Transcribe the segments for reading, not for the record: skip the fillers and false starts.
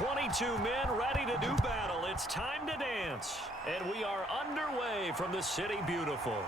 22 men ready to do battle. It's time to dance. And we are underway from the City Beautiful.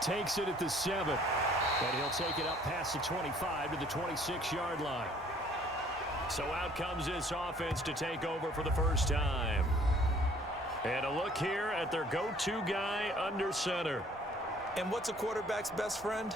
Takes it at the 7. And he'll take it up past the 25 to the 26-yard line. So out comes this offense to take over for the first time. And a look here at their go-to guy under center. And what's a quarterback's best friend?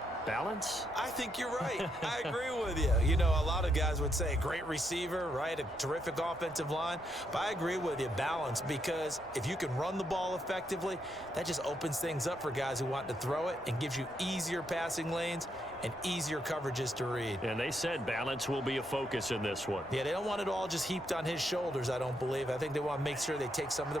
Balance? I think you're right. I agree with you. You know, a lot of guys would say great receiver, right? A terrific offensive line. But I agree with you, balance, because if you can run the ball effectively, that just opens things up for guys who want to throw it and gives you easier passing lanes and easier coverages to read. And they said balance will be a focus in this one. Yeah, they don't want it all just heaped on his shoulders, I don't believe. I think they want to make sure they take some of the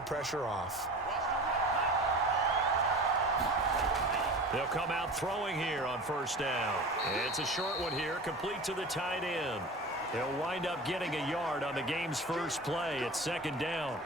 pressure off. They'll come out throwing here on first down. It's a short one here, complete to the tight end. They'll wind up getting a yard on the game's first play. It's second down.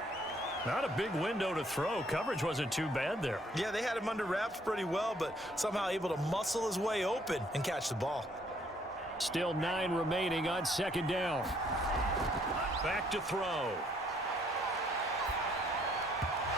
Not a big window to throw. Coverage wasn't too bad there. Yeah, they had him under wraps pretty well, but somehow able to muscle his way open and catch the ball. Still 9 remaining on second down. Back to throw.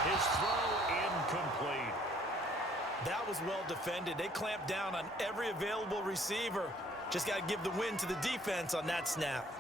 His throw incomplete. That was well defended. They clamped down on every available receiver. Just got to give the win to the defense on that snap.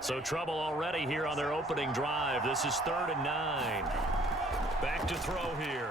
So trouble already here on their opening drive. This is 3rd and 9. Back to throw here.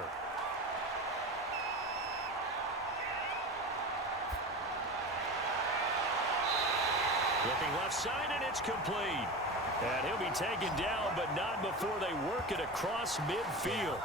Looking left side, and it's complete. And he'll be taken down, but not before they work it across midfield.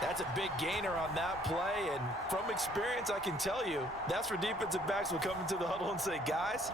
That's a big gainer on that play, and from experience, I can tell you, that's where defensive backs will come into the huddle and say, guys,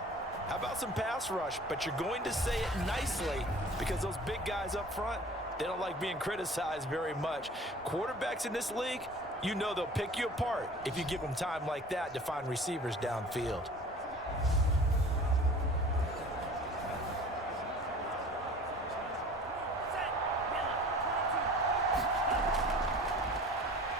how about some pass rush? But you're going to say it nicely because those big guys up front, they don't like being criticized very much. Quarterbacks in this league, you know they'll pick you apart if you give them time like that to find receivers downfield.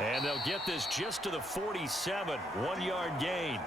And they'll get this just to the 47, 1-yard gain.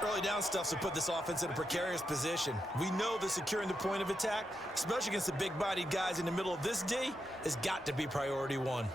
Early down stuff to put this offense in a precarious position. We know that securing the point of attack, especially against the big-bodied guys in the middle of this D, has got to be priority one.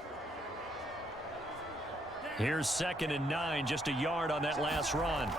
Here's 2nd and 9, just a yard on that last run.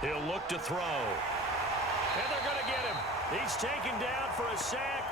He'll look to throw. And they're going to get him. He's taken down for a sack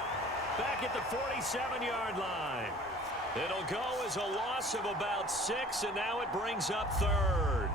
back at the 47-yard line. It'll go as a loss of about 6, and now it brings up 3rd.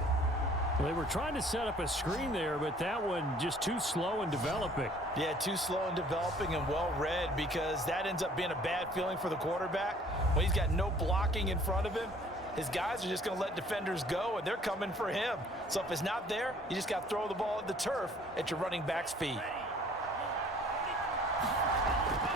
Well, they were trying to set up a screen there, but that one just too slow in developing. Yeah, too slow in developing and well read, because that ends up being a bad feeling for the quarterback. When he's got no blocking in front of him, his guys are just going to let defenders go, and they're coming for him. So if it's not there, you just got to throw the ball at the turf at your running back's feet.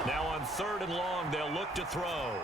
Now on 3rd and long, they'll look to throw.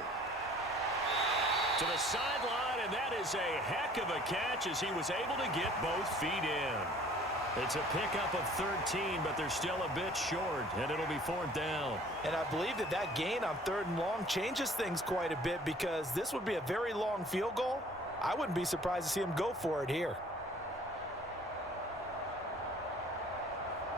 To the sideline, and that is a heck of a catch as he was able to get both feet in. It's a pickup of 13, but they're still a bit short, and it'll be 4th down. And I believe that gain on 3rd and long changes things quite a bit, because this would be a very long field goal. I wouldn't be surprised to see him go for it here.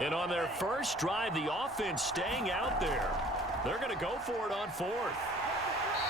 And on their first drive, the offense staying out there. They're going to go for it on 4th.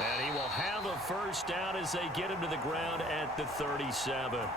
And he will have a first down as they get him to the ground at the 37. Well,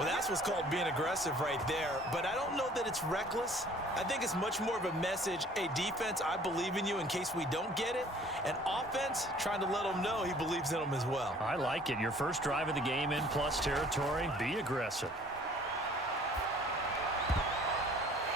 that's what's called being aggressive right there. But I don't know that it's reckless. I think it's much more of a message, hey, defense, I believe in you in case we don't get it. And offense, trying to let him know he believes in them as well. I like it. Your first drive of the game in plus territory, be aggressive.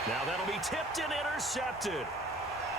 Now that'll be tipped and intercepted.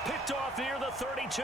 Picked off near the 32.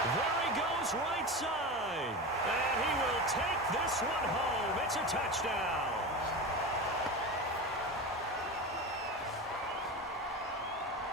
There he goes right side. And he will take this one home. It's a touchdown.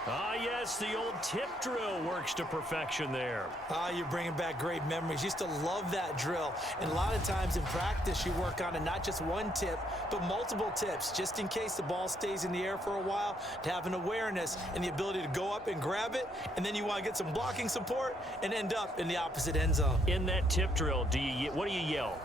Ah, yes, the old tip drill works to perfection there. Ah, you're bringing back great memories. Used to love that drill. And a lot of times in practice, you work on it, not just one tip, but multiple tips, just in case the ball stays in the air for a while, to have an awareness and the ability to go up and grab it, and then you want to get some blocking support and end up in the opposite end zone. In that tip drill, what do you yell?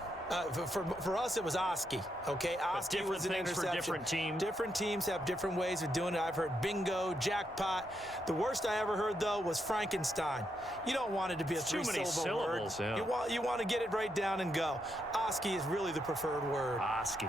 For us, it was Oski, okay? Oski was an interception. For different teams. Different teams have different ways of doing it. I've heard bingo, jackpot. The worst I ever heard, though, was Frankenstein. You don't want it to be a three-syllable word. Yeah. You want to get it right down and go. Oski is really the preferred word. Oski.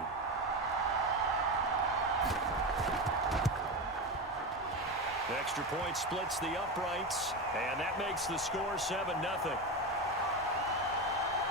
The extra point splits the uprights, and that makes the score 7-0.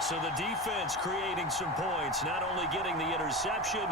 So the defense creating some points, not only getting the interception,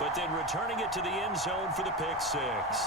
but then returning it to the end zone for the pick six.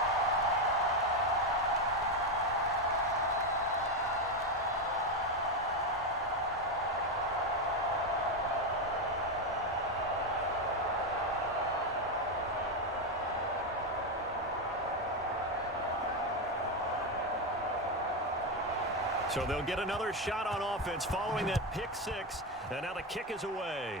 So they'll get another shot on offense following that pick six. And now the kick is away.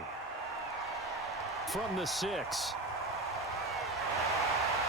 From the 6.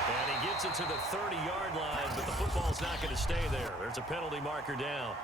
And he gets it to the 30-yard line, but the football's not going to stay there. There's a penalty marker down.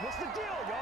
What's the deal, y'all?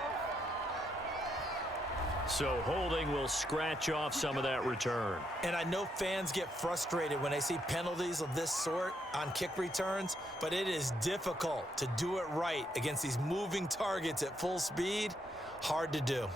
So holding will scratch off some of that return. And I know fans get frustrated when they see penalties of this sort on kick returns, but it is difficult to do it right against these moving targets at full speed. Hard to do.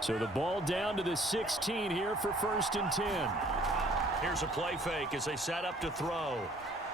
So the ball down to the 16 here for 1st and 10. Here's a play fake as they set up to throw.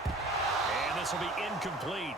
And this will be incomplete.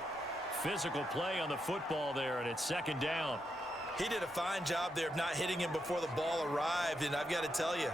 Physical play on the football there, and it's 2nd down. He did a fine job there of not hitting him before the ball arrived, and I've got to tell you,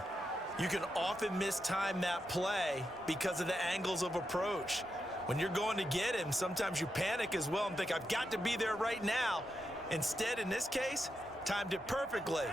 you can often mistime that play because of the angles of approach. When you're going to get him, sometimes you panic as well and think, I've got to be there right now. Instead, in this case, timed it perfectly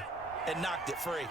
and knocked it free.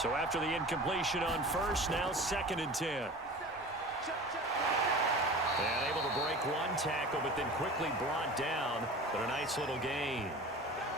So after the incompletion on first, now 2nd and 10. And able to break one tackle, but then quickly brought down, but a nice little gain.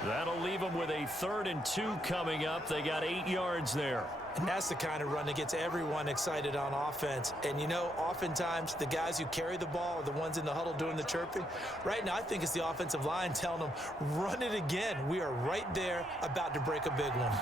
That'll leave them with a 3rd and 2 coming up. They got 8 yards there. And that's the kind of run that gets everyone excited on offense. And, you know, oftentimes the guys who carry the ball are the ones in the huddle doing the chirping. Right now, I think it's the offensive line telling them, run it again. We are right there about to break a big one.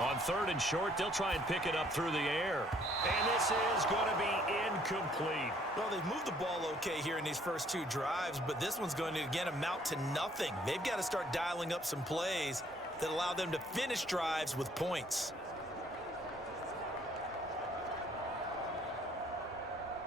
On 3rd and short, they'll try and pick it up through the air. And this is going to be incomplete. Well, they've moved the ball okay here in these first 2 drives, but this one's going to, again, amount to nothing. They've got to start dialing up some plays that allow them to finish drives with points.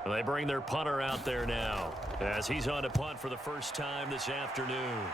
They bring their punter out there now as he's on to punt for the first time this afternoon.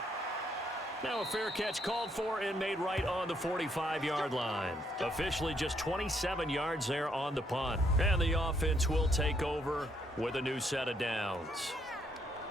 Now a fair catch called for and made right on the 45-yard line. Officially just 27 yards there on the punt. And the offense will take over with a new set of downs.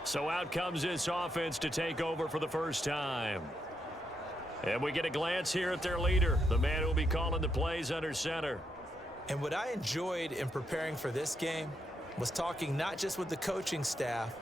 So out comes this offense to take over for the first time. And we get a glance here at their leader, the man who will be calling the plays under center. And what I enjoyed in preparing for this game was talking not just with the coaching staff,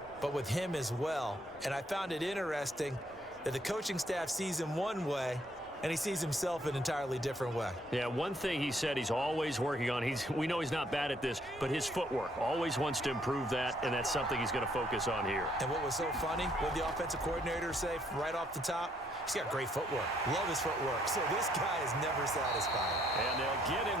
but with him as well. And I found it interesting that the coaching staff sees him one way, and he sees himself an entirely different way. Yeah, one thing he said he's always working on, we know he's not bad at this, but his footwork, always wants to improve that, and that's something he's going to focus on here. And what was so funny, what the offensive coordinator say right off the top, he's got great footwork. Love his footwork. So this guy is never satisfied. And they'll get him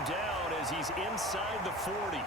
down as he's inside the 40.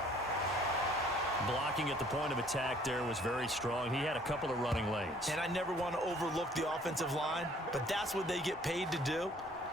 Blocking at the point of attack there was very strong. He had a couple of running lanes. And I never want to overlook the offensive line, but that's what they get paid to do.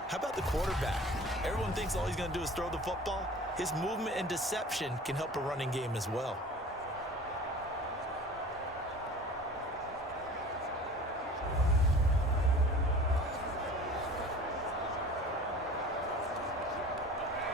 How about the quarterback? Everyone thinks all he's going to do is throw the football. His movement and deception can help a running game as well.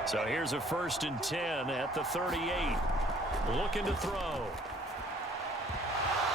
So here's a 1st and 10 at the 38. Looking to throw.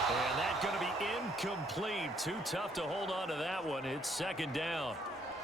And that going to be incomplete. Too tough to hold on to that one. It's second down.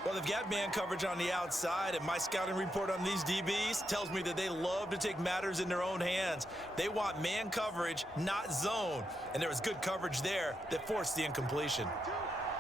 Well, they've got man coverage on the outside, and my scouting report on these DBs tells me that they love to take matters in their own hands. They want man coverage, not zone, and there was good coverage there that forced the incompletion.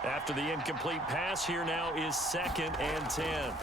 After the incomplete pass, here now is 2nd and 10.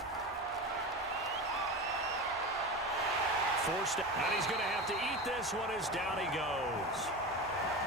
Forced, and he's going to have to eat this one as down he goes.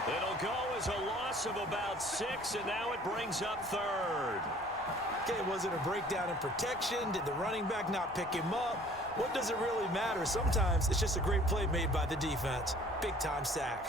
It'll go as a loss of about 6, and now it brings up 3rd. Okay, was it a breakdown in protection? Did the running back not pick him up? What does it really matter? Sometimes it's just a great play made by the defense. Big-time sack.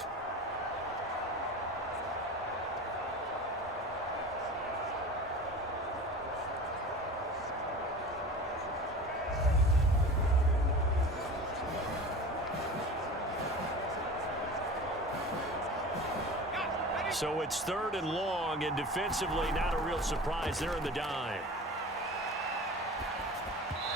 So it's 3rd and long, and defensively not a real surprise. They're in the dime.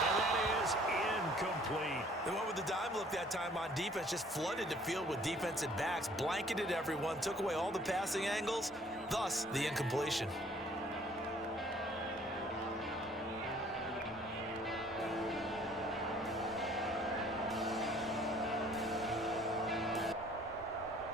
And that is incomplete. They went with the dime look that time on defense, just flooded the field with defensive backs, blanketed everyone, took away all the passing angles, thus the incompletion.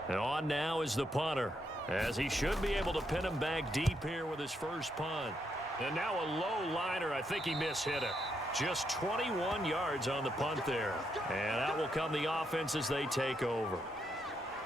And on now is the punter, as he should be able to pin him back deep here with his first punt. And now a low liner. I think he mishit it. Just 21 yards on the punt there. And out will come the offense as they take over.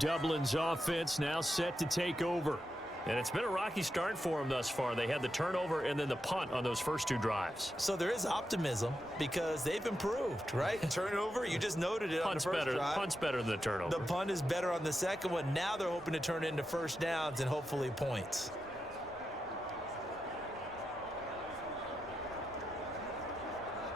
Dublin's offense now set to take over. And it's been a rocky start for them thus far. They had the turnover and then the punt on those first 2 drives. So there is optimism because they've improved, right? Turnover, you just noted it on the first drive. Punt's better than the turnover. The punt is better on the second one. Now they're hoping to turn it into first downs and hopefully points.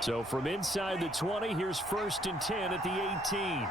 So from inside the 20, here's 1st and 10 at the 18.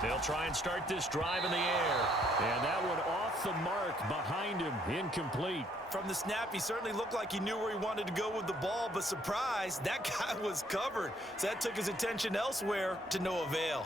They'll try and start this drive in the air. And that one off the mark behind him, incomplete. From the snap, he certainly looked like he knew where he wanted to go with the ball, but surprise, that guy was covered. So that took his attention elsewhere to no avail.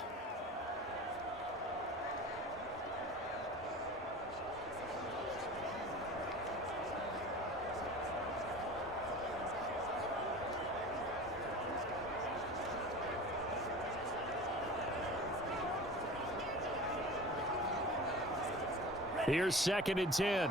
Here's 2nd and 10.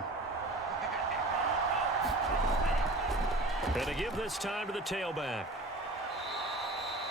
And to give this time to the tailback.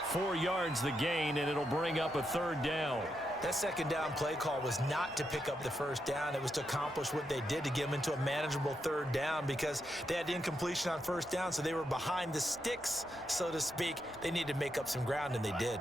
4 yards the gain, and it'll bring up a 3rd down. That second down play call was not to pick up the first down. It was to accomplish what they did to get them into a manageable 3rd down because they had incompletion on first down, so they were behind the sticks, so to speak. They needed to make up some ground, and they did.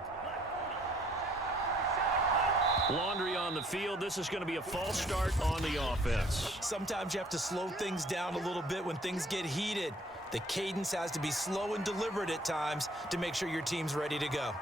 Laundry on the field. This is going to be a false start on the offense. Sometimes you have to slow things down a little bit when things get heated. The cadence has to be slow and deliberate at times to make sure your team's ready to go.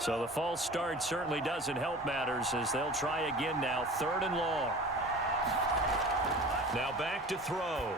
So the false start certainly doesn't help matters as they'll try again now. 3rd and long. Now back to throw.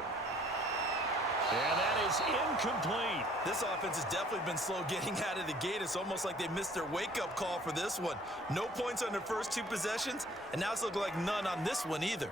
And that is incomplete. This offense has definitely been slow getting out of the gate. It's almost like they missed their wake-up call for this one. No points on their first 2 possessions, and now it's looking like none on this one either.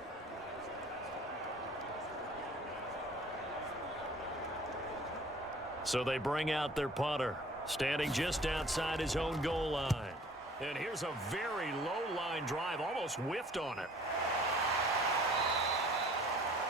So they bring out their punter, standing just outside his own goal line. And here's a very low line drive, almost whiffed on it.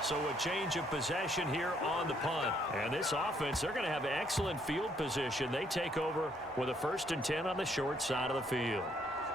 So a change of possession here on the punt. And this offense, they're going to have excellent field position. They take over with a 1st and 10 on the short side of the field.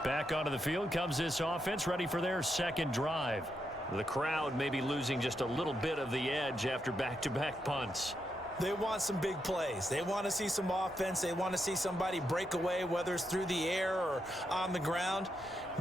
Back onto the field comes this offense, ready for their 2nd drive. The crowd may be losing just a little bit of the edge after back-to-back punts. They want some big plays. They want to see some offense. They want to see somebody break away, whether it's through the air or on the ground.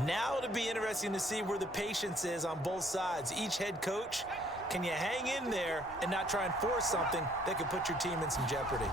Now it'll be interesting to see where the patience is on both sides. Each head coach, can you hang in there and not try and force something that could put your team in some jeopardy?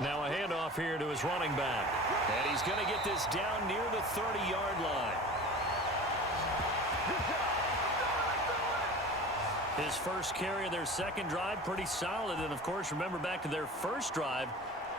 Now a handoff here to his running back. And he's going to get this down near the 30-yard line. His first carry of their second drive, pretty solid. And, of course, remember back to their first drive,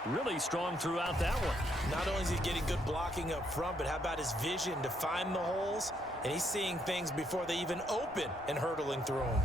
really strong throughout that one. Not only is he getting good blocking up front, but how about his vision to find the holes? And he's seeing things before they even open and hurdling through them.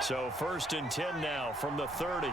So 1st and 10 now from the 30.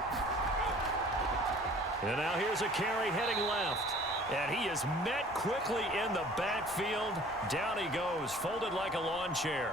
And now here's a carry heading left. And he is met quickly in the backfield. Down he goes, folded like a lawn chair.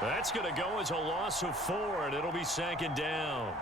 That's going to go as a loss of 4, and it'll be 2nd down.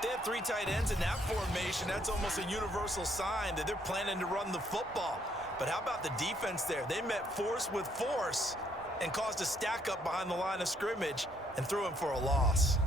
They have 3 tight ends in that formation. That's almost a universal sign that they're planning to run the football. But how about the defense there? They met force with force and caused a stack up behind the line of scrimmage and threw him for a loss.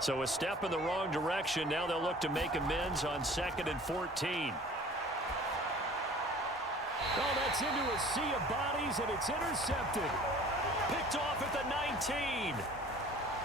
So a step in the wrong direction. Now they'll look to make amends on 2nd and 14. Oh, that's into a sea of bodies, and it's intercepted. Picked off at the 19.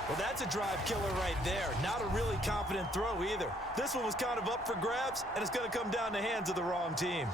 Well, that's a drive killer right there. Not a really confident throw either. This one was kind of up for grabs, and it's going to come down the hands of the wrong team.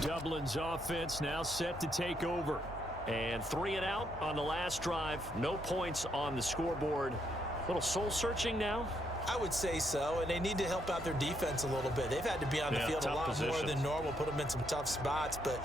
Dublin's offense now set to take over. And 3 and out on the last drive. No points on the scoreboard. A little soul-searching now. I would say so, and they need to help out their defense a little bit. They've had to be on the field a lot more than normal, put them in some tough spots. But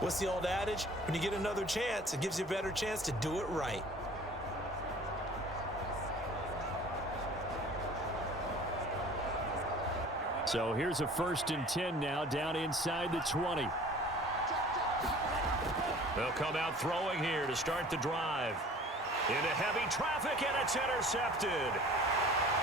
what's the old adage? When you get another chance, it gives you a better chance to do it right. So here's a 1st and 10 now, down inside the 20. They'll come out throwing here to start the drive. Into heavy traffic, and it's intercepted.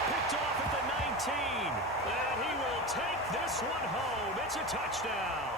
Picked off at the 19. And he will take this one home. It's a touchdown.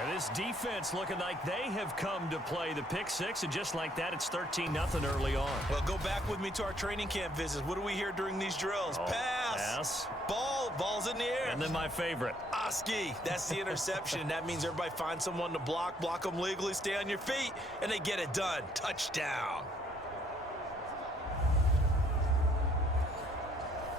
And this defense looking like they have come to play the pick 6, and just like that, it's 13-0 early on. Well, go back with me to our training camp visits. What do we hear during these drills? Pass. Ball's in the air. And then my favorite. Oski. That's the interception. That means everybody finds someone to block them legally, stay on your feet, and they get it done. Touchdown.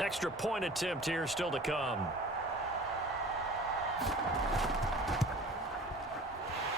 Extra point attempt here still to come.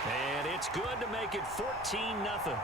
And it's good to make it 14-0.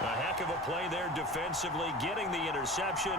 A heck of a play there defensively, getting the interception,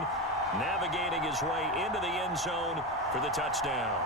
navigating his way into the end zone for the touchdown.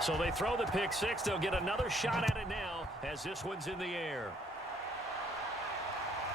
So they throw the pick 6. They'll get another shot at it now as this one's in the air.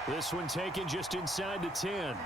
This one taken just inside the 10.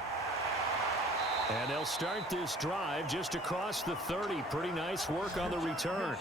And they'll start this drive just across the 30. Pretty nice work on the return.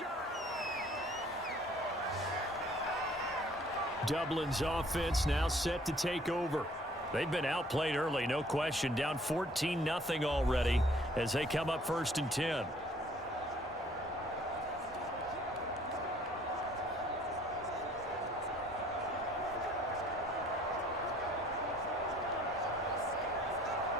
Dublin's offense now set to take over. They've been outplayed early, no question. Down 14-0 already as they come up 1st and 10.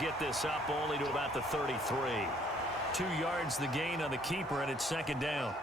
Get this up only to about the 33. 2 yards the gain on the keeper, and it's 2nd down.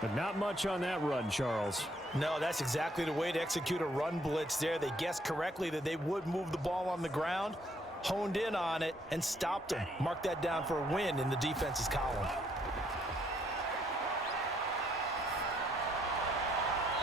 But not much on that run, Charles. No, that's exactly the way to execute a run blitz there. They guessed correctly that they would move the ball on the ground, honed in on it, and stopped them. Mark that down for a win in the defense's column.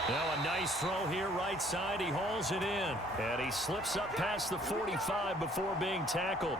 Now a nice throw here right side. He hauls it in. And he slips up past the 45 before being tackled.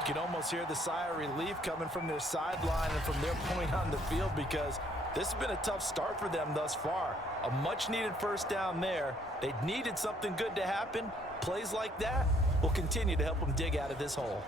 You can almost hear the sigh of relief coming from their sideline and from their point on the field, because this has been a tough start for them thus far. A much-needed first down there. They needed something good to happen. Plays like that will continue to help them dig out of this hole.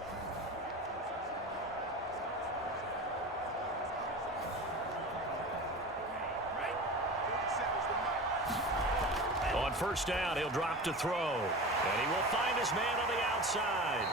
On first down, he'll drop to throw. And he will find his man on the outside.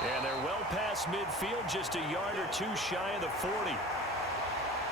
And they're well past midfield, just a yard or two shy of the 40.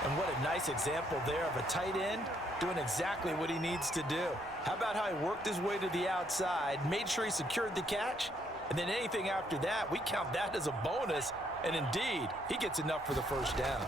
And what a nice example there of a tight end doing exactly what he needs to do. How about how he worked his way to the outside, made sure he secured the catch, and then anything after that, we count that as a bonus. And indeed, he gets enough for the first down.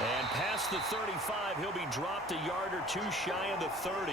And past the 35, he'll be dropped a yard or two shy of the 30.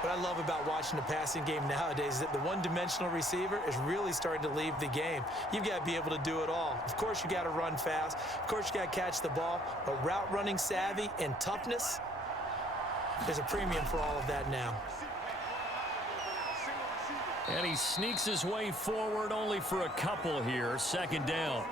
What I love about watching the passing game nowadays is that the one-dimensional receiver is really starting to leave the game. You've got to be able to do it all. Of course, you got to run fast. Of course, you got to catch the ball. But route running savvy and toughness, there's a premium for all of that now. And he sneaks his way forward only for a couple here. Second down.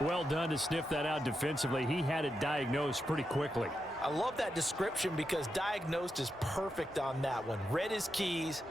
Well done to sniff that out defensively. He had it diagnosed pretty quickly. I love that description because diagnosed is perfect on that one. Read his keys,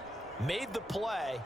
made the play,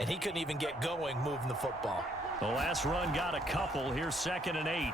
and he couldn't even get going moving the football. The last run got a couple. Here's 2nd and 8. Now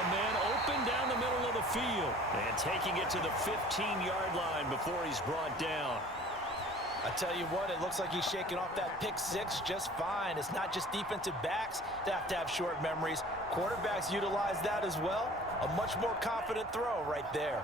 a man open down the middle of the field. And taking it to the 15-yard line before he's brought down. I tell you what, it looks like he's shaking off that pick six just fine. It's not just defensive backs that have short memories. Quarterbacks utilize that as well. A much more confident throw right there.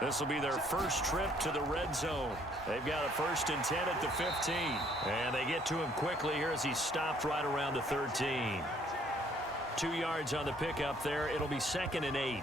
This will be their first trip to the red zone. They've got a 1st and 10 at the 15. And they get to him quickly here as he stopped right around the 13. 2 yards on the pickup there. It'll be 2nd and 8.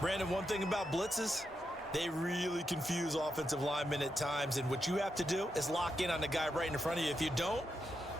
Brandon, one thing about blitzes, they really confuse offensive linemen at times, and what you have to do is lock in on the guy right in front of you. If you don't,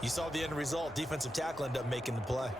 you saw the end result. Defensive tackle ended up making the play.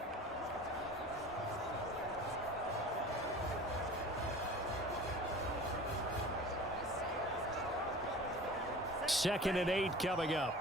Second and 8 coming up.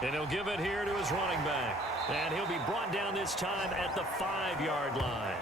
And he'll give it here to his running back. And he'll be brought down this time at the 5-yard line.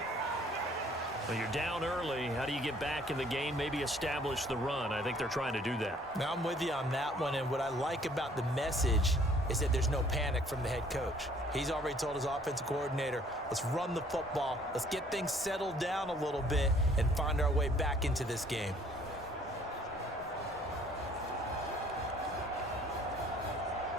Well, you're down early. How do you get back in the game? Maybe establish the run. I think they're trying to do that. Now, I'm with you on that one, and what I like about the message is that there's no panic from the head coach. He's already told his offensive coordinator, let's run the football, let's get things settled down a little bit and find our way back into this game.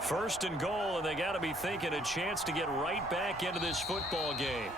First and goal, and they got to be thinking a chance to get right back into this football game.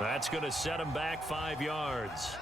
That's going to set him back 5 yards.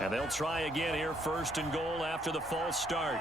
And they'll try again here, 1st and goal after the false start.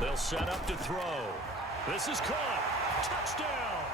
They'll set up to throw. This is caught. Touchdown.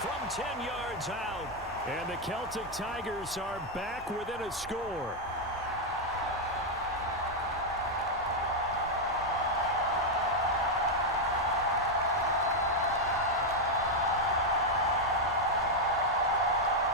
From 10 yards out. And the Celtic Tigers are back within a score.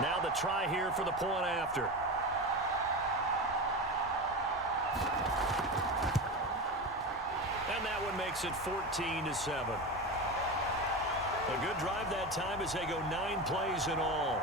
Now the try here for the point after. And that one makes it 14-7. A good drive that time as they go 9 plays in all.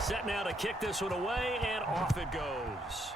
Set now to kick this one away, and off it goes.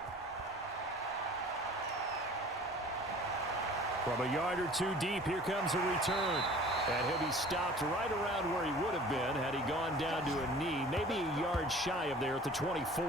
From a yard or two deep, here comes a return. And he'll be stopped right around where he would have been had he gone down to a knee, maybe a yard shy of there at the 24.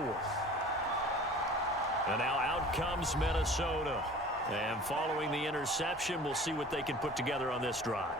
And now out comes Minnesota. And following the interception, we'll see what they can put together on this drive.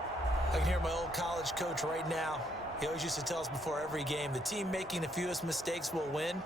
I can hear my old college coach right now. He always used to tell us before every game, the team making the fewest mistakes will win.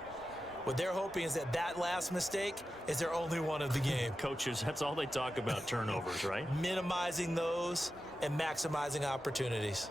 What they're hoping is that that last mistake is their only one of the game. Coaches, that's all they talk about, turnovers, right? Minimizing those and maximizing opportunities.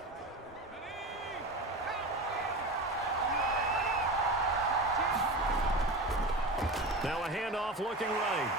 Now a handoff looking right.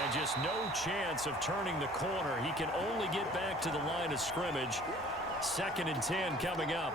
And just no chance of turning the corner. He can only get back to the line of scrimmage. 2nd and 10 coming up.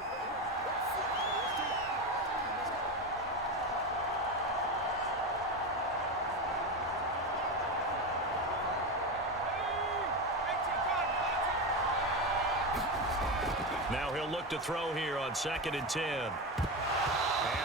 Now he'll look to throw here on 2nd and 10. And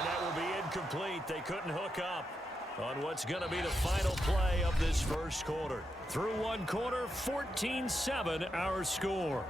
that will be incomplete. They couldn't hook up on what's going to be the final play of this first quarter. Through one quarter, 14-7 our score.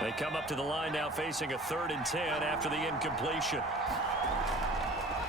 They come up to the line now facing a 3rd and 10 after the incompletion.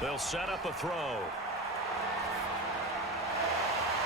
They'll set up a throw.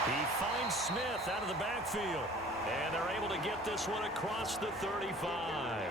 He finds Smith out of the backfield. And they're able to get this one across the 35.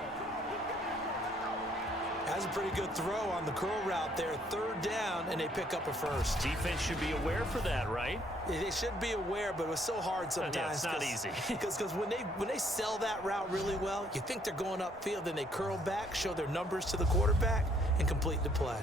That's a pretty good throw on the curl route there. 3rd down, and they pick up a first. Defense should be aware for that, right? They should be aware, but it was so hard sometimes. Yeah, it's not easy. Because when they sell that route really well, you think they're going upfield, then they curl back, show their numbers to the quarterback, and complete the play.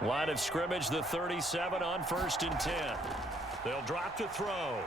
Line of scrimmage, the 37 on 1st and 10. They'll drop to throw.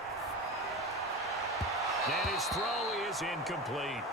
And his throw is incomplete.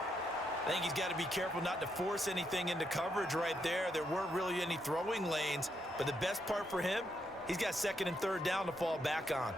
I think he's got to be careful not to force anything into coverage right there. There weren't really any throwing lanes, but the best part for him, he's got 2nd and 3rd down to fall back on.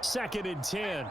2nd and 10.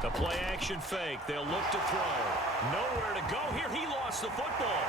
The play action fake. They'll look to throw. Nowhere to go here. He lost the football.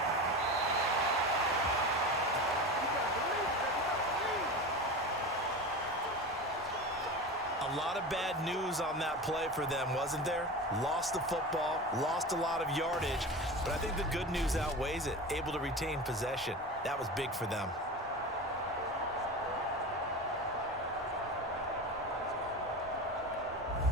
A lot of bad news on that play for them, wasn't there? Lost the football, lost a lot of yardage, but I think the good news outweighs it. Able to retain possession. That was big for them.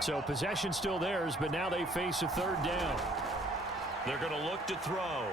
So possession still theirs, but now they face a 3rd down. They're going to look to throw.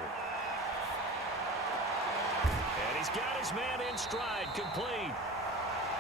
And he's got his man in stride, complete.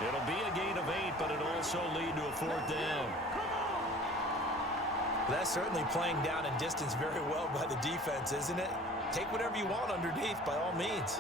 It'll be a gain of 8, but it'll also lead to a 4th down. That's certainly playing down in distance very well by the defense, isn't it? Take whatever you want underneath, by all means.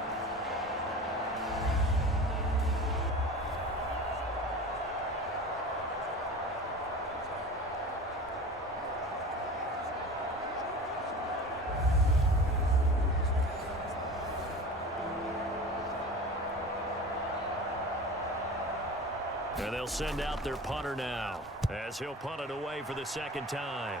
And they'll send out their punter now, as he'll punt it away for the 2nd time.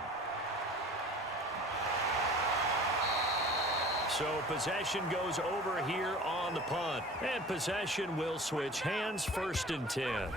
So possession goes over here on the punt. And possession will switch hands, 1st and 10.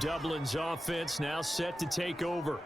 Dublin's offense now set to take over.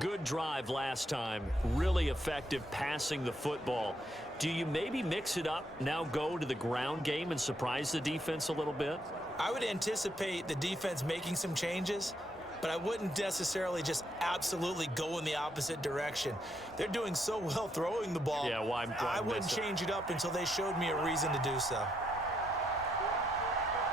Good drive last time. Really effective passing the football. Do you maybe mix it up, now go to the ground game and surprise the defense a little bit? I would anticipate the defense making some changes, but I wouldn't necessarily just absolutely go in the opposite direction. They're doing so well throwing the ball. Yeah, why I wouldn't change it up until they showed me a reason to do so.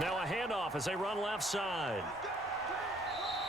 Now a handoff as they run left side.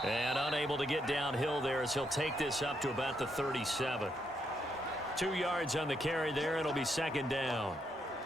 And unable to get downhill there as he'll take this up to about the 37. 2 yards on the carry there. It'll be second down.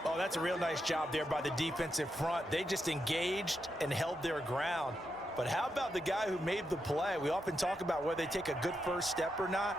Oh, that's a real nice job there by the defensive front. They just engaged and held their ground. But how about the guy who made the play? We often talk about whether they take a good first step or not.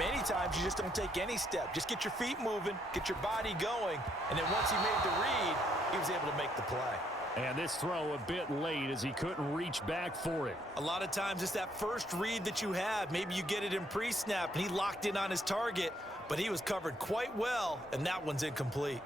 Many times you just don't take any step. Just get your feet moving, get your body going, and then once he made the read, he was able to make the play. And this throw a bit late as he couldn't reach back for it. A lot of times it's that first read that you have. Maybe you get it in pre-snap, and he locked in on his target, but he was covered quite well, and that one's incomplete.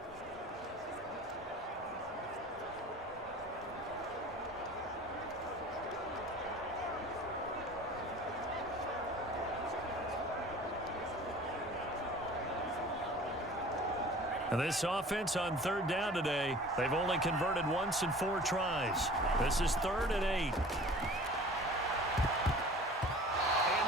And this offense on third down today, they've only converted once in 4 tries. This is 3rd and 8. And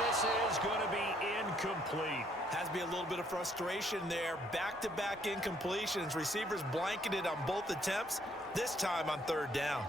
this is going to be incomplete. Has to be a little bit of frustration there. Back-to-back incompletions. Receivers blanketed on both attempts, this time on 3rd down.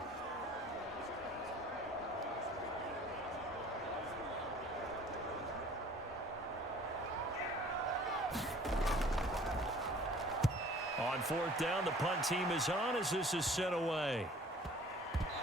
On 4th down, the punt team is on as this is sent away.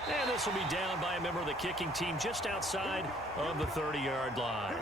And this will be down by a member of the kicking team just outside of the 30-yard line.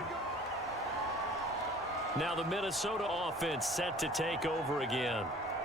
Now the Minnesota offense set to take over again.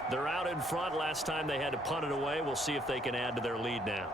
They're out in front. Last time they had to punt it away. We'll see if they can add to their lead now.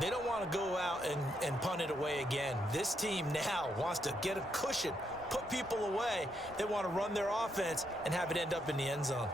They don't want to go out and punt it away again. This team now wants to get a cushion, put people away. They want to run their offense and have it end up in the end zone.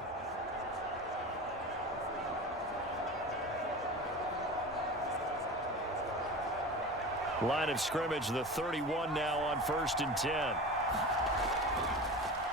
Line of scrimmage, the 31 now on 1st and 10.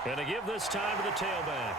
And to give this time to the tailback.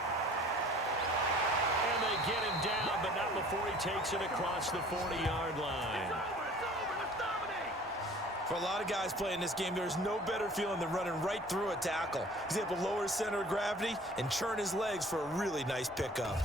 And they get him down, but not before he takes it across the 40-yard line. For a lot of guys playing this game, there's no better feeling than running right through a tackle. He's able to lower his center of gravity and churn his legs for a really nice pickup.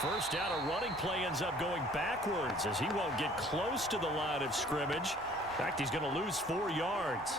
First down, a running play ends up going backwards as he won't get close to the line of scrimmage. In fact, he's going to lose 4 yards.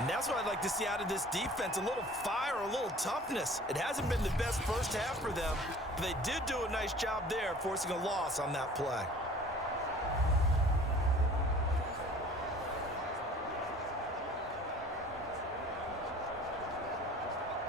And that's what I'd like to see out of this defense, a little fire, a little toughness. It hasn't been the best first half for them, but they did do a nice job there, forcing a loss on that play.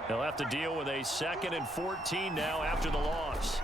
They'll have to deal with a 2nd and 14 now after the loss.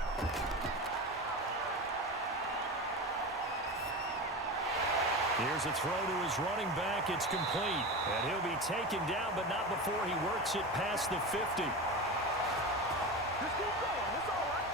Here's a throw to his running back. It's complete. And he'll be taken down, but not before he works it past the 50.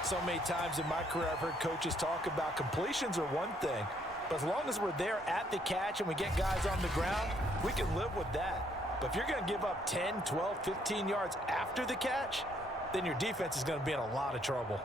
So many times in my career, I've heard coaches talk about completions are one thing, but as long as we're there at the catch and we get guys on the ground, we can live with that. But if you're going to give up 10, 12, 15 yards after the catch, then your defense is going to be in a lot of trouble.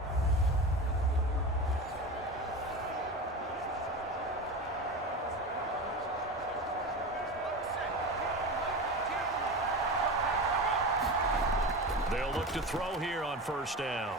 They'll look to throw here on 1st down.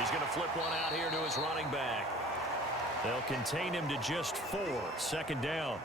He's going to flip one out here to his running back. They'll contain him to just 4. 2nd down.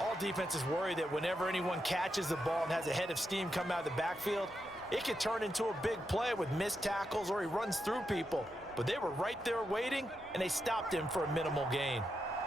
All defenses worry that whenever anyone catches the ball and has a head of steam come out of the backfield, it could turn into a big play with missed tackles or he runs through people. But they were right there waiting, and they stopped him for a minimal gain.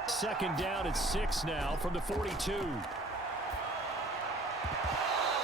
2nd down at 6 now from the 42.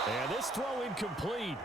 And this throw incomplete.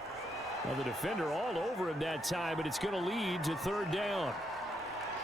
Well, the defender all over him that time, but it's going to lead to 3rd down.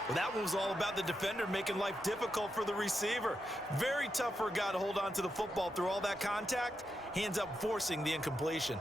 Well, that one was all about the defender making life difficult for the receiver. Very tough for a guy to hold on to the football through all that contact. He ends up forcing the incompletion.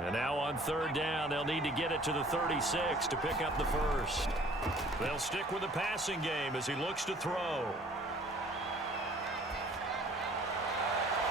And now on 3rd down, they'll need to get it to the 36 to pick up the first. They'll stick with the passing game as he looks to throw.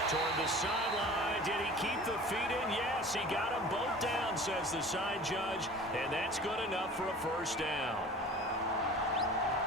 Toward the sideline, did he keep the feet in? Yes, he got them both down, says the side judge, and that's good enough for a 1st down.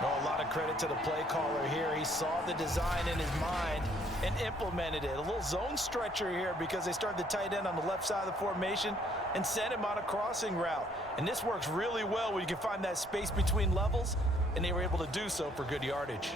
Oh, a lot of credit to the play caller here. He saw the design in his mind and implemented it. A little zone stretcher here because they started the tight end on the left side of the formation and sent him on a crossing route. And this works really well when you can find that space between levels, and they were able to do so for good yardage.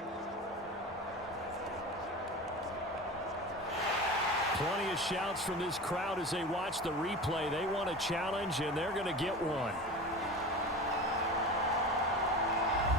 Plenty of shouts from this crowd as they watch the replay. They want a challenge, and they're going to get one.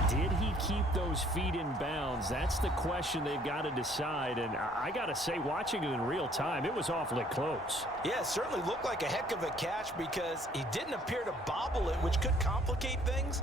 Did he keep those feet in bounds? That's the question they've got to decide. And I got to say, watching it in real time, it was awfully close. Yeah, it certainly looked like a heck of a catch because he didn't appear to bobble it, which could complicate things.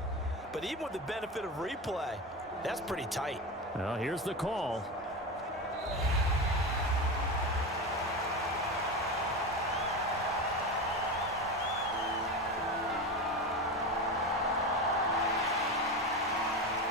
But even with the benefit of replay, that's pretty tight. Well, here's the call.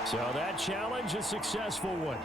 So that challenge, a successful one.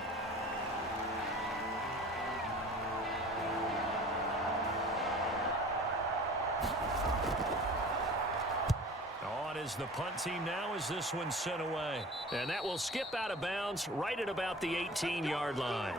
On is the punt team now as this one's sent away. And that will skip out of bounds right at about the 18-yard line.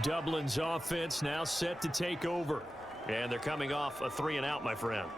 Dublin's offense now set to take over. And they're coming off a 3-and-out, my friend.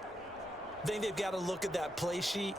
I think they've got to look at that play sheet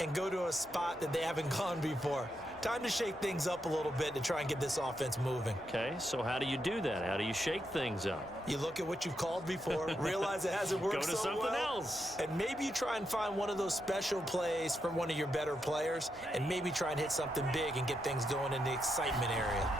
and go to a spot that they haven't gone before. Time to shake things up a little bit to try and get this offense moving. Okay, so how do you do that? How do you shake things up? You look at what you've called before, realize it hasn't worked Go to so something well, else. and maybe you try and find one of those special plays from one of your better players, and maybe try and hit something big and get things going in the excitement area.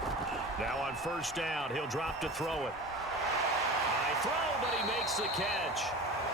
Now on first down, he'll drop to throw it. High throw, but he makes the catch.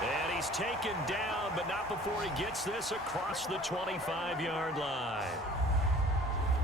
And he's taken down, but not before he gets this across the 25-yard line.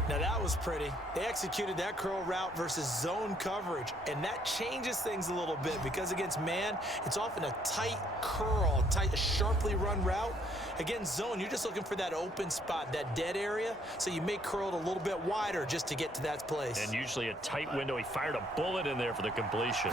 Now that was pretty. They executed that curl route versus zone coverage, and that changes things a little bit because against man, it's often a tight curl, sharply run route. Against zone, you're just looking for that open spot, that dead area, so you may curl it a little bit wider just to get to that place. And usually a tight window. He fired a bullet in there for the completion.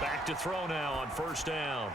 Back to throw now on first down.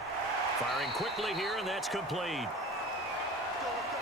Firing quickly here, and that's complete.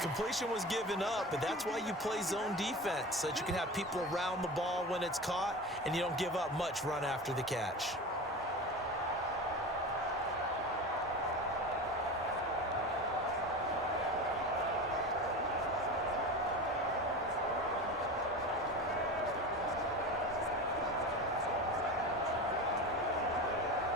Completion was given up, but that's why you play zone defense, so that you can have people around the ball when it's caught, and you don't give up much run after the catch.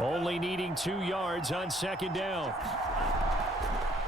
Only needing 2 yards on second down.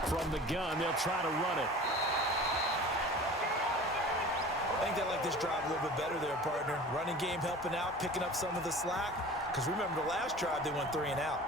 From the gun, they'll try to run it. I think they like this drive a little bit better there, partner. Running game helping out, picking up some of the slack. Because remember the last drive, they went 3-and-out.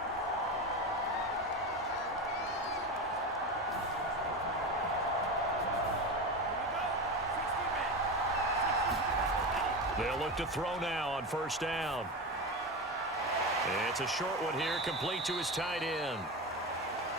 They'll look to throw now on first down. It's a short one here, complete to his tight end.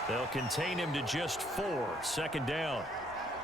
They'll contain him to just 4, second down.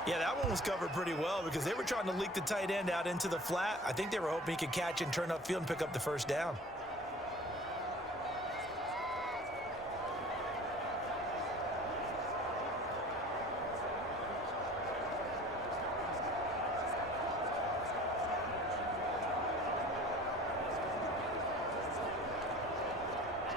Yeah, that one was covered pretty well because they were trying to leak the tight end out into the flat. I think they were hoping he could catch and turn upfield and pick up the first down.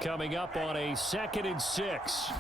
Coming up on a 2nd and 6.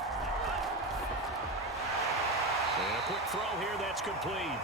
And a quick throw here, that's complete.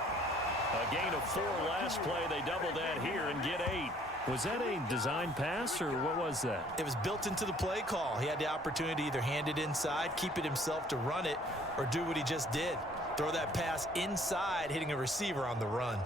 A gain of 4 last play. They double that here and get 8. Was that a design pass, or what was that? It was built into the play call. He had the opportunity to either hand it inside, keep it himself to run it, or do what he just did. Throw that pass inside, hitting a receiver on the run.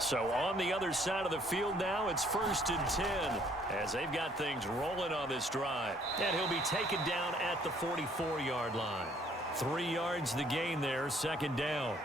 So on the other side of the field now, it's 1st and 10 as they've got things rolling on this drive. And he'll be taken down at the 44-yard line. 3 yards the gain there, second down.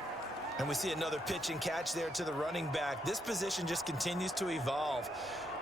And we see another pitch and catch there to the running back. This position just continues to evolve.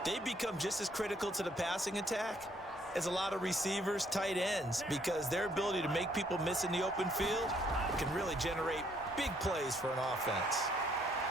They become just as critical to the passing attack as a lot of receivers, tight ends, because their ability to make people miss in the open field can really generate big plays for an offense.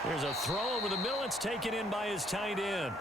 There's a throw over the middle. It's taken in by his tight end.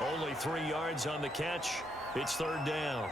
Only 3 yards on the catch. It's third down.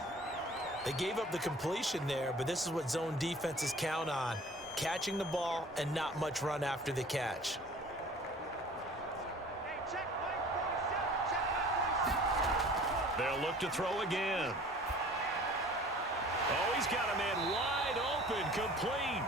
They gave up the completion there, but this is what zone defenses count on. Catching the ball and not much run after the catch. They'll look to throw again. Oh, he's got a man wide open, complete.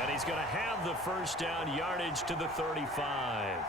And he's going to have the first down, yardage to the 35.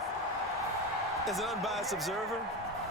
As an unbiased observer,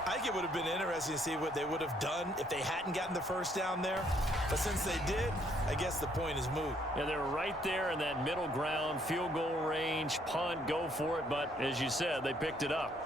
I think it would have been interesting to see what they would have done if they hadn't gotten the first down there. But since they did, I guess the point is moot. Yeah, they were right there in that middle ground, field goal range, punt, go for it. But as you said, they picked it up.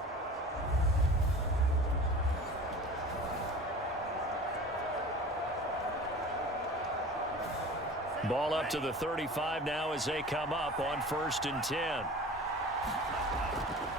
Ball up to the 35 now as they come up on 1st and 10.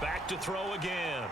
Back to throw again.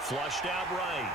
Flushed out right.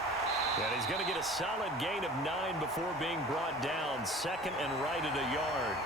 And he's going to get a solid gain of 9 before being brought down. 2nd and right at a yard.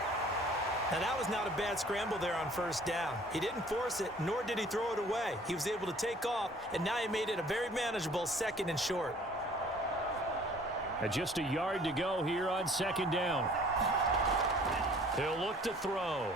Now, that was not a bad scramble there on 1st down. He didn't force it, nor did he throw it away. He was able to take off, and now he made it a very manageable 2nd and short. And just a yard to go here on 2nd down. He'll look to throw.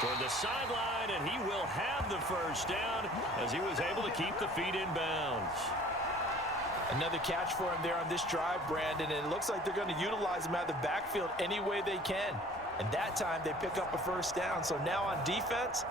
Toward the sideline, and he will have the first down as he was able to keep the feet in bounds. Another catch for him there on this drive, Brandon, and it looks like they're going to utilize him out of the backfield any way they can. And that time they pick up a first down. So now on defense,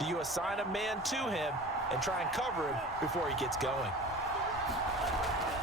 do you assign a man to him and try and cover him before he gets going?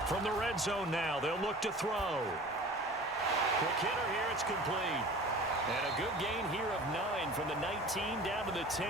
From the red zone now, they'll look to throw. Quick hitter here, it's complete. And a good gain here of 9 from the 19 down to the 10.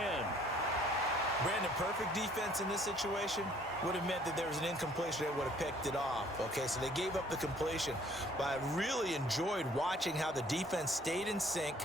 Brandon, perfect defense in this situation would have meant that there was an incompletion. They would have picked it off. Okay, so they gave up the completion. But I really enjoyed watching how the defense stayed in sync,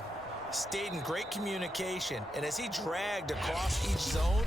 stayed in great communication. And as he dragged across each zone,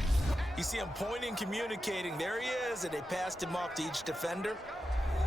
you see him pointing, communicating. There he is, and they passed him off to each defender.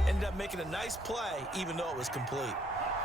Ended up making a nice play, even though it was complete.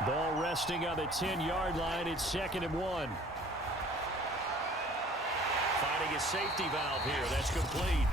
Ball resting on the 10-yard line. It's 2nd and 1. Finding a safety valve here. That's complete.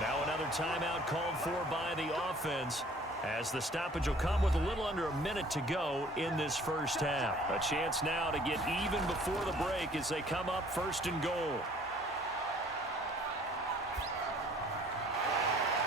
Now another timeout called for by the offense as the stoppage will come with a little under a minute to go in this first half. A chance now to get even before the break as they come up 1st and goal.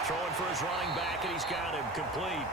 Throwing for his running back, and he's got him complete.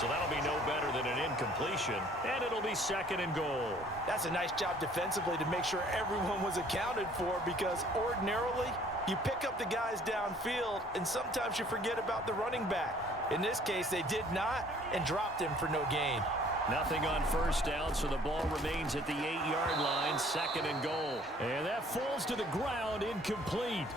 So that'll be no better than an incompletion, and it'll be 2nd and goal. That's a nice job defensively to make sure everyone was accounted for, because ordinarily you pick up the guys downfield and sometimes you forget about the running back. In this case, they did not and dropped him for no gain. Nothing on 1st down, so the ball remains at the 8-yard line, 2nd and goal. And that falls to the ground, incomplete.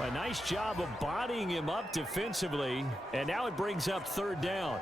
A nice job of bodying him up defensively, and now it brings up 3rd down.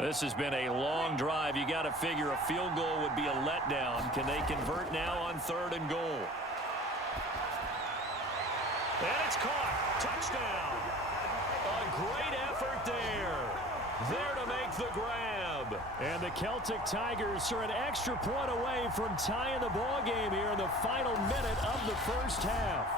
This has been a long drive. You got to figure a field goal would be a letdown. Can they convert now on 3rd and goal? And it's caught. Touchdown. A great effort there. There to make the grab. And the Celtic Tigers are an extra point away from tying the ball game here in the final minute of the first half.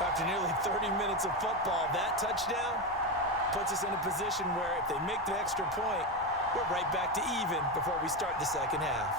After nearly 30 minutes of football, that touchdown puts us in a position where if they make the extra point, we're right back to even before we start the second half.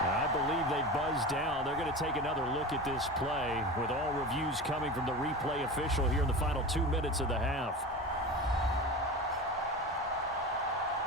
I believe they buzzed down. They're going to take another look at this play with all reviews coming from the replay official here in the final 2 minutes of the half.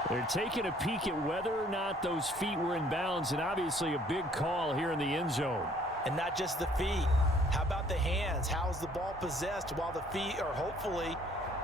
They're taking a peek at whether or not those feet were in bounds, and obviously a big call here in the end zone. And not just the feet. How about the hands? How is the ball possessed while the feet are hopefully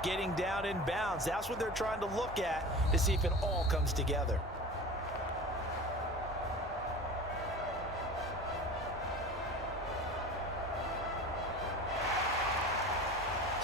getting down in bounds? That's what they're trying to look at to see if it all comes together.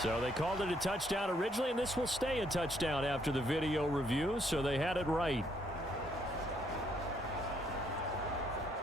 So they called it a touchdown originally, and this will stay a touchdown after the video review, so they had it right.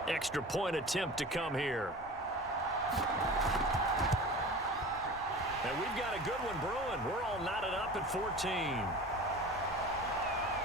Extra point attempt to come here. And And we've got a good one brewing. We're all knotted up at 14.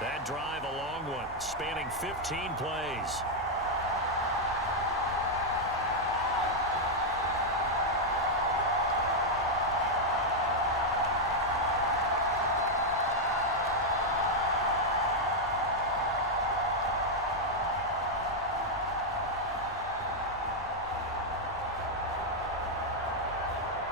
That drive, a long one, spanning 15 plays.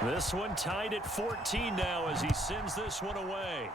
This one tied at 14 now as he sends this one away.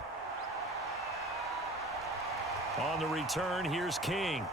On the return, here's King.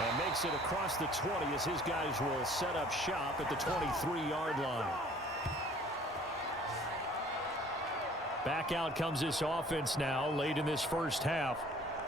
And makes it across the 20 as his guys will set up shop at the 23-yard line. Back out comes this offense now late in this first half.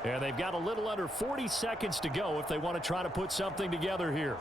And they've got a little under 40 seconds to go if they want to try to put something together here.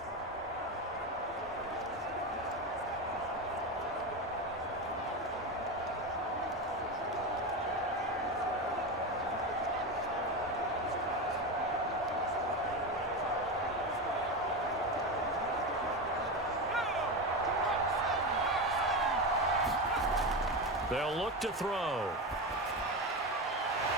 They'll look to throw.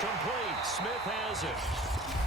Complete. Smith has it.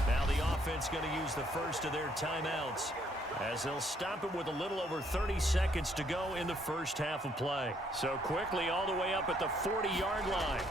Now the offense going to use the first of their timeouts as they'll stop it with a little over 30 seconds to go in the first half of play. So quickly all the way up at the 40-yard line.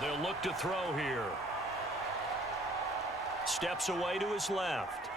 They'll look to throw here. Steps away to his left.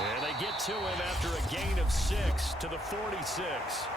And they get to him after a gain of 6 to the 46.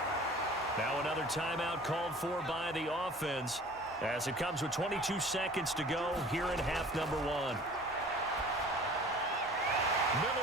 Now another timeout called for by the offense as it comes with 22 seconds to go here in half number 1. Middle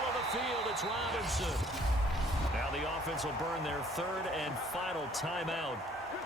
of the field, it's Robinson. Now the offense will burn their third and final timeout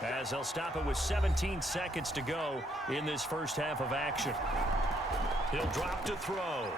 as they'll stop it with 17 seconds to go in this first half of action. He'll drop to throw.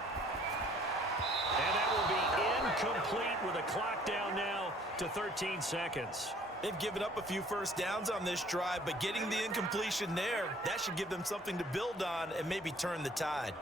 And that will be incomplete with a clock down now to 13 seconds. They've given up a few first downs on this drive, but getting the incompletion there, that should give them something to build on and maybe turn the tide.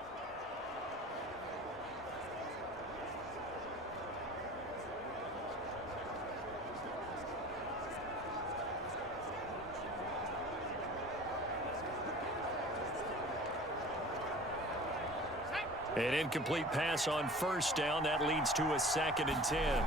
An incomplete pass on first down. That leads to a 2nd and 10.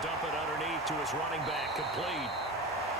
Dump it underneath to his running back, complete.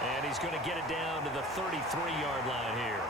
And he's going to get it down to the 33-yard line here.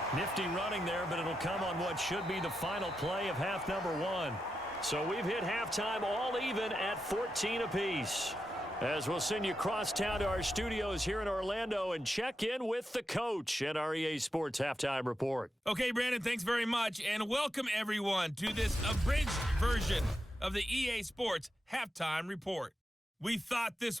Nifty running there, but it'll come on what should be the final play of half number 1. So we've hit halftime all even at 14 apiece. As we'll send you across town to our studios here in Orlando and check in with the coach at our EA Sports Halftime Report. Okay, Brandon, thanks very much. And welcome, everyone, to this abridged version of the EA Sports Halftime Report. We thought this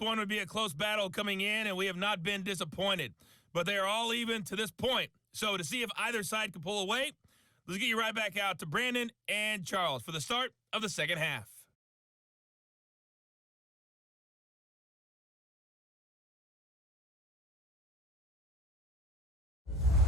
one would be a close battle coming in, and we have not been disappointed. But they are all even to this point. So to see if either side can pull away, let's get you right back out to Brandon and Charles for the start of the second half.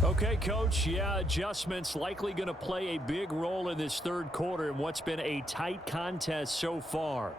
Okay, Coach, adjustments likely going to play a big role in this third quarter in what's been a tight contest so far.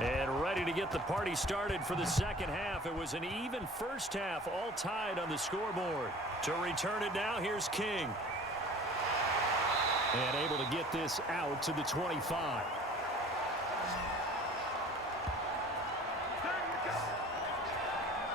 And ready to get the party started for the second half. It was an even first half, all tied on the scoreboard. To return it now, here's King. And able to get this out to the 25.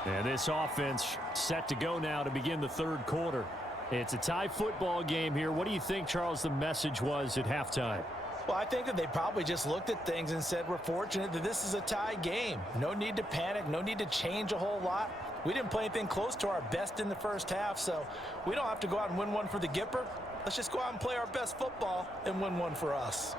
And this offense set to go now to begin the third quarter. It's a tie football game here. What do you think, Charles, the message was at halftime? Well, I think that they probably just looked at things and said, we're fortunate that this is a tie game. No need to panic, no need to change a whole lot. We didn't play anything close to our best in the first half, so we don't have to go out and win one for the Gipper. Let's just go out and play our best football and win one for us.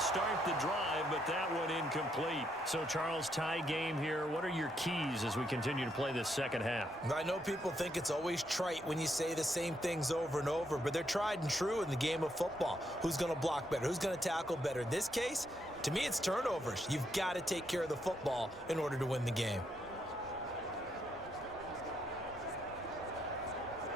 Start the drive, but that one incomplete. So, Charles, tie game here. What are your keys as we continue to play this second half? I know people think it's always trite when you say the same things over and over, but they're tried and true in the game of football. Who's going to block better? Who's going to tackle better? In this case, to me, it's turnovers. You've got to take care of the football in order to win the game.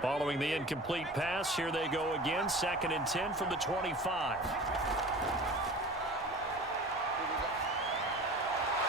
Following the incomplete pass, here they go again. 2nd and 10 from the 25.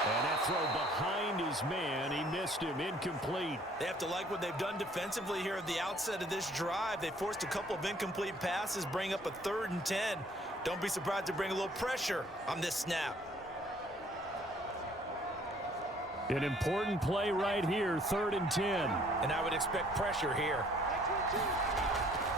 And that throw behind his man. He missed him. Incomplete. They have to like what they've done defensively here at the outset of this drive. They forced a couple of incomplete passes, bring up a 3rd and 10. Don't be surprised to bring a little pressure on this snap. An important play right here, 3rd and 10. And I would expect pressure here.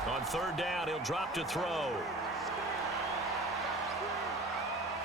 On 3rd down, he'll drop to throw.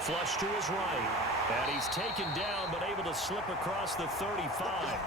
Flush to his right. And he's taken down, but able to slip across the 35.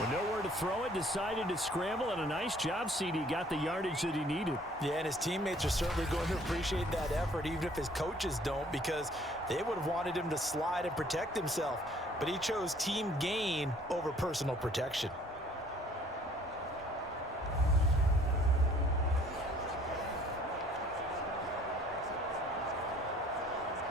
With nowhere to throw it, decided to scramble, and a nice job, CD. Got the yardage that he needed. Yeah, and his teammates are certainly going to appreciate that effort, even if his coaches don't, because they would have wanted him to slide and protect himself. But he chose team gain over personal protection.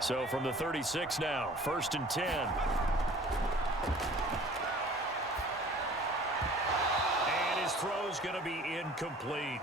So from the 36 now, 1st and 10. And his throw's going to be incomplete.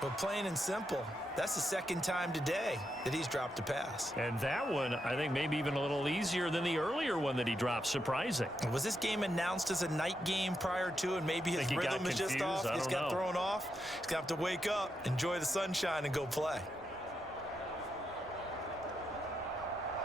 But plain and simple, that's the 2nd time today that he's dropped a pass. And that one, I think, maybe even a little easier than the earlier one that he dropped. Surprising. Was this game announced as a night game prior to, and maybe his rhythm is just off? He's got thrown off. He's going to have to wake up, enjoy the sunshine, and go play.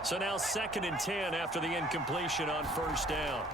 So now 2nd and 10 after the incompletion on 1st down.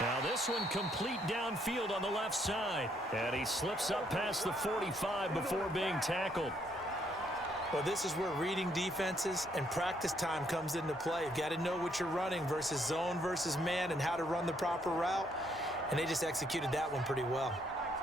Now this one complete downfield on the left side. And he slips up past the 45 before being tackled. Well, this is where reading defenses and practice time comes into play. You've got to know what you're running versus zone versus man and how to run the proper route. And they just executed that one pretty well.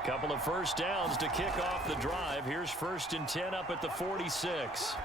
Couple of 1st downs to kick off the drive. Here's 1st and 10 up at the 46.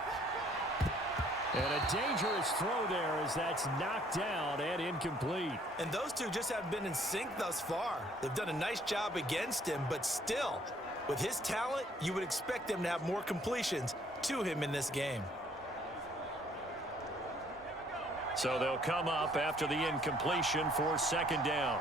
And a dangerous throw there as that's knocked down and incomplete. And those two just haven't been in sync thus far. They've done a nice job against him, but still, with his talent, you would expect them to have more completions to him in this game. So they'll come up after the incompletion for 2nd down.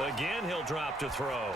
Again, he'll drop to throw.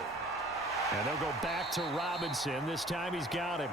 And they'll go back to Robinson. This time he's got him.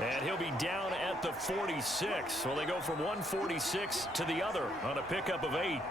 And he'll be down at the 46. So they go from one 46 to the other on a pickup of 8.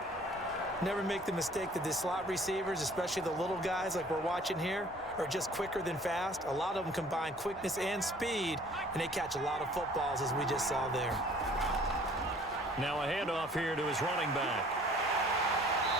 Never make the mistake that the slot receivers, especially the little guys like we're watching here, are just quicker than fast. A lot of them combine quickness and speed, and they catch a lot of footballs, as we just saw there. Now a handoff here to his running back.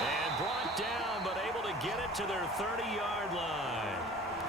And brought down, but able to get it to their 30-yard line.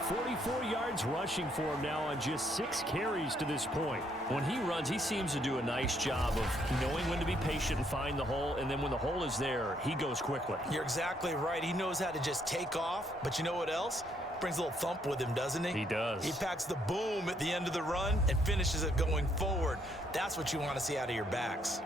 44 yards rushing for him now on just 6 carries to this point. When he runs, he seems to do a nice job of knowing when to be patient and find the hole, and then when the hole is there, he goes quickly. You're exactly right. He knows how to just take off, but you know what else? Brings a little thump with him, doesn't he? He does. He packs the boom at the end of the run and finishes it going forward. That's what you want to see out of your backs.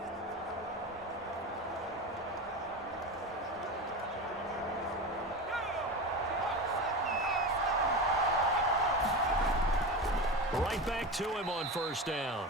Right back to him on 1st down.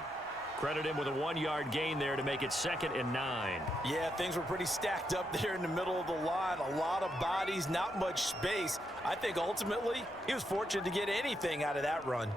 Credit him with a 1-yard gain there to make it 2nd and 9. Yeah, things were pretty stacked up there in the middle of the line. A lot of bodies, not much space. I think ultimately he was fortunate to get anything out of that run.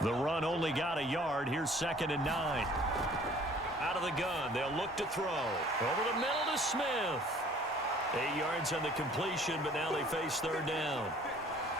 The run only got a yard. Here's 2nd and 9. Out of the gun, they'll look to throw. Over the middle to Smith. 8 yards on the completion, but now they face 3rd down.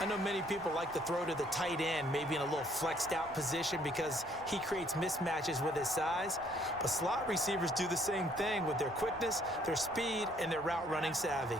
I know many people like to throw to the tight end, maybe in a little flexed out position because he creates mismatches with his size. But slot receivers do the same thing with their quickness, their speed, and their route running savvy.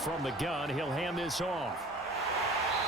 From the gun, he'll hand this off.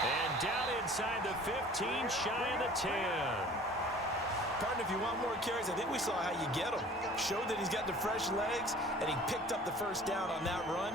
And down inside the 15, shy of the 10. Partner, if you want more carries, I think we saw how you get him. Showed that he's got the fresh legs, and he picked up the 1st down on that run.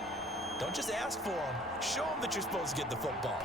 Don't just ask for him. Show him that you're supposed to get the football.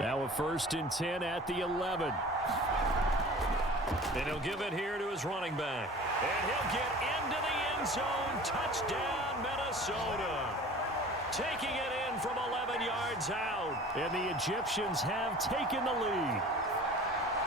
Now a 1st and 10 at the 11. And he'll give it here to his running back. And he'll get into the end zone. Touchdown, Minnesota. Taking it in from 11 yards out. And the Egyptians have taken the lead.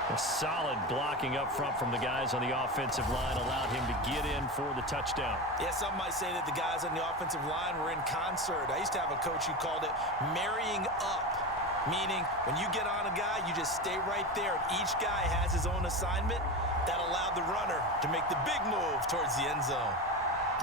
A solid blocking up front from the guys on the offensive line allowed him to get in for the touchdown. Yeah, some might say that the guys on the offensive line were in concert. I used to have a coach who called it marrying up. Meaning, when you get on a guy, you just stay right there. And each guy has his own assignment. That allowed the runner to make the big move towards the end zone.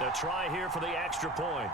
A try here for the extra point.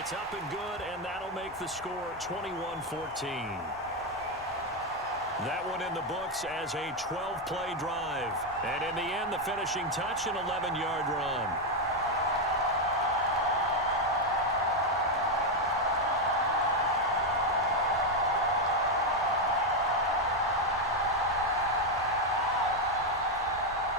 It's up and good, and that'll make the score 21-14. That one in the books as a 12-play drive. And in the end, the finishing touch, an 11-yard run.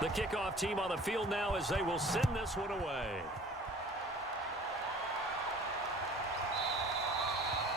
The kickoff team on the field now as they will send this one away.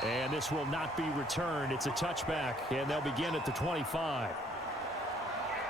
And this will not be returned. It's a touchback, and they'll begin at the 25.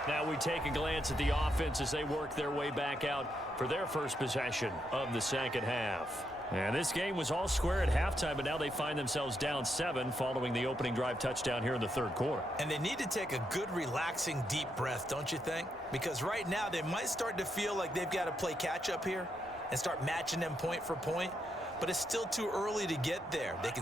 Now we take a glance at the offense as they work their way back out for their first possession of the 2nd half. And this game was all square at halftime, but now they find themselves down 7 following the opening drive touchdown here in the 3rd quarter. And they need to take a good, relaxing, deep breath, don't you think? Because right now they might start to feel like they've got to play catch-up here and start matching them point for point. But it's still too early to get there. They can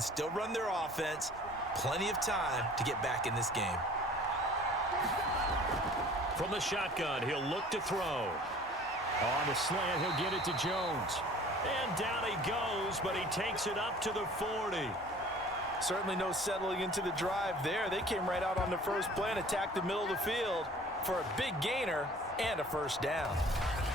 still run their offense. Plenty of time to get back in this game. From the shotgun, he'll look to throw. On the slant, he'll get it to Jones. And down he goes, but he takes it up to the 40. Certainly no settling into the drive there. They came right out on the first play and attacked the middle of the field for a big gainer and a 1st down.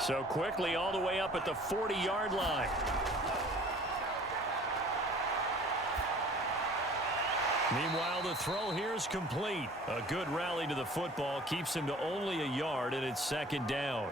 So quickly all the way up at the 40-yard line. Meanwhile, the throw here is complete. A good rally to the football keeps him to only a yard, and it's 2nd down.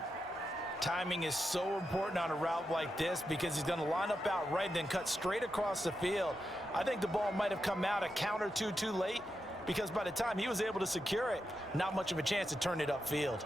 Timing is so important on a route like this because he's going to line up out right and then cut straight across the field. I think the ball might have come out a count or two too late because by the time he was able to secure it, not much of a chance to turn it upfield.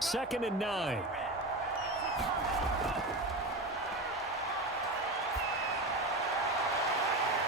2nd and 9.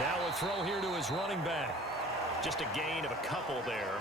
Now a throw here to his running back. Just a gain of a couple there.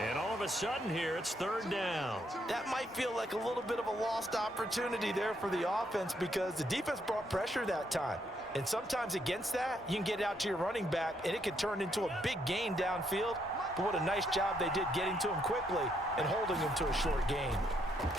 And all of a sudden here, it's 3rd down. That might feel like a little bit of a lost opportunity there for the offense because the defense brought pressure that time. And sometimes against that, you can get it out to your running back, and it can turn into a big gain downfield. But what a nice job they did getting to him quickly and holding him to a short gain. And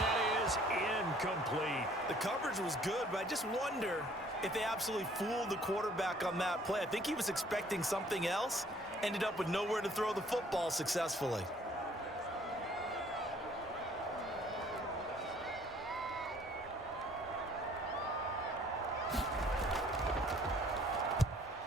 that is incomplete. The coverage was good, but I just wonder if they absolutely fooled the quarterback on that play. I think he was expecting something else, ended up with nowhere to throw the football successfully.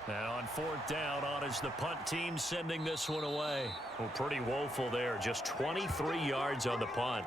And on fourth down, on is the punt team sending this one away. Well, pretty woeful there. Just 23 yards on the punt.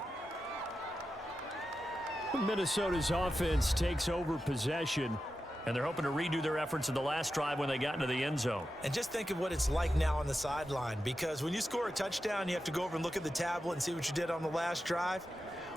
Minnesota's offense takes over possession, and they're hoping to redo their efforts in the last drive when they got into the end zone. And just think of what it's like now on the sideline, because when you score a touchdown, you have to go over and look at the tablet and see what you did on the last drive.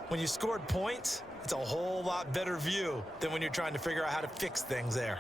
When you scored points, it's a whole lot better view than when you're trying to figure out how to fix things there.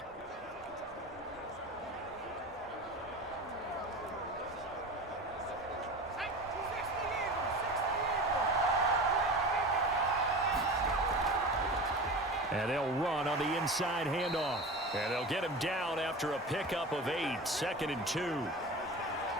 And they'll run on the inside handoff. And they'll get him down after a pickup of 8, 2nd and 2.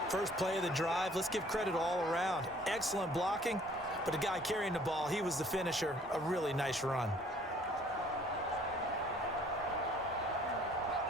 First play of the drive, let's give credit all around. Excellent blocking, but the guy carrying the ball, he was the finisher. A really nice run.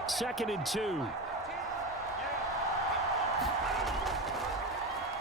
2nd and 2.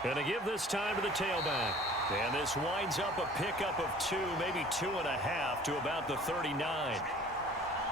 And to give this time to the tailback. And this winds up a pickup of 2, maybe 2.5 to about the 39.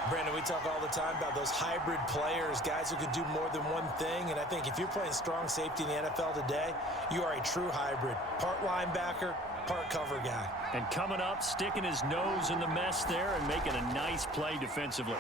Brandon, we talk all the time about those hybrid players, guys who could do more than one thing. And I think if you're playing strong safety in the NFL today, you are a true hybrid. Part linebacker, part cover guy. And coming up, sticking his nose in the mess there and making a nice play defensively.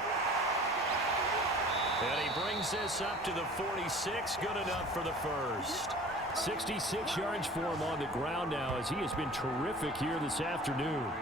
And he brings this up to the 46. Good enough for the first. 66 yards for him on the ground now, as he has been terrific here this afternoon.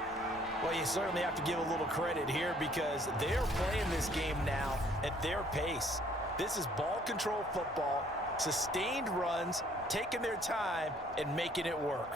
Well, you certainly have to give a little credit here, because they're playing this game now at their pace. This is ball control football, sustained runs, taking their time and making it work.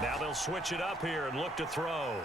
Now they'll switch it up here and look to throw.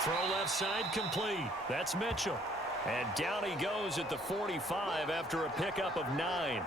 Throw left side complete. That's Mitchell. And down he goes at the 45 after a pickup of 9.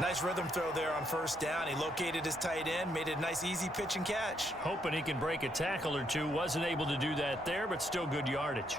Nice rhythm throw there on first down. He located his tight end, made it a nice easy pitch and catch. Hoping he can break a tackle or two. Wasn't able to do that there, but still good yardage.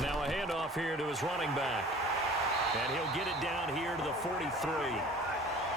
Now a handoff here to his running back. And he'll get it down here to the 43.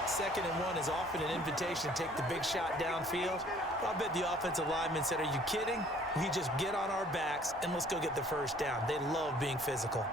2nd and 1 is often an invitation to take the big shot downfield. But I bet the offensive lineman said, "Are you kidding? We just get on our backs and let's go get the first down." They love being physical.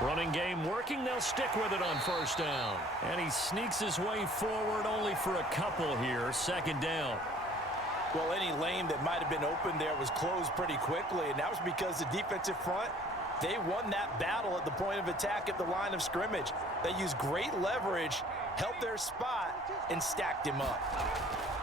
Running game working. They'll stick with it on first down. And he sneaks his way forward only for a couple here. 2nd down. Well, any lane that might have been open there was closed pretty quickly, and that was because the defensive front, they won that battle at the point of attack at the line of scrimmage. They used great leverage, held their spot, and stacked him up.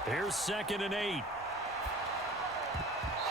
Here's 2nd and 8.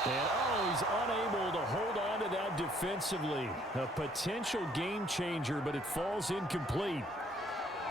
And, he's unable to hold on to that defensively. A potential game changer, but it falls incomplete.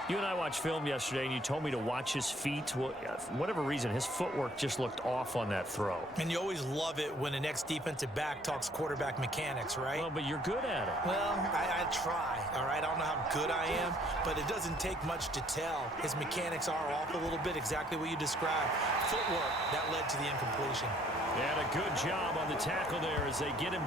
You and I watched film yesterday, and you told me to watch his feet. Well, for whatever reason, his footwork just looked off on that throw. And you always love it when an ex-defensive back talks quarterback mechanics, right? Well, but you're good at it. Well, I try, all right? I don't know how good I am, but it doesn't take much to tell. His mechanics are off a little bit, exactly what you described. Footwork, that led to the incompletion. And a good job on the tackle there as they get him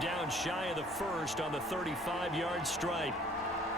down shy of the first on the 35-yard stripe.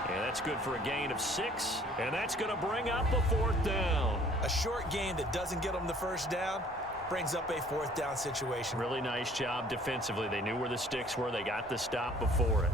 And that's good for a gain of 6, and that's going to bring up a 4th down. A short gain that doesn't get them the first down brings up a 4th down situation. Really nice job defensively. They knew where the sticks were. They got the stop before it.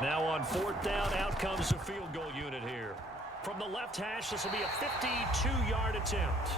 Now on 4th down, out comes the field goal unit here. From the left hash, this will be a 52-yard attempt.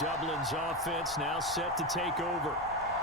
Dublin's offense now set to take over.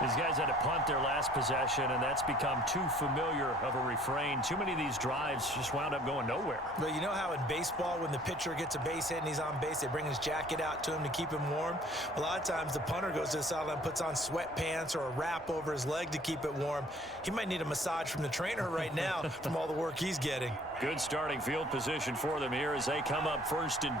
These guys had to punt their last possession, and that's become too familiar of a refrain. Too many of these drives just wound up going nowhere. Well, you know how in baseball, when the pitcher gets a base hit and he's on base, they bring his jacket out to him to keep him warm? A lot of times the punter goes to the sideline, puts on sweatpants or a wrap over his leg to keep it warm. He might need a massage from the trainer right now from all the work he's getting. Good starting field position for them here as they come up 1st and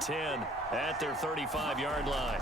10 at their 35-yard line.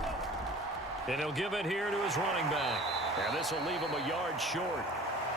And he'll give it here to his running back. And this will leave him a yard short.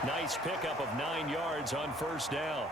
Nice pickup of 9 yards on 1st down.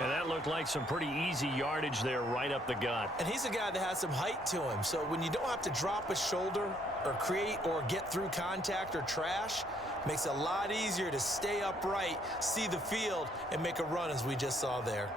And that looked like some pretty easy yardage there right up the gut. And he's a guy that has some height to him. So when you don't have to drop a shoulder or create or get through contact or trash, makes it a lot easier to stay upright, see the field, and make a run as we just saw there.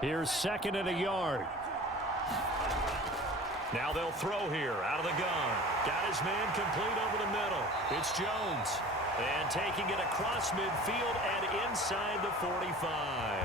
Here's 2nd and a yard. Now they'll throw here out of the gun. Got his man complete over the middle. It's Jones. And taking it across midfield and inside the 45.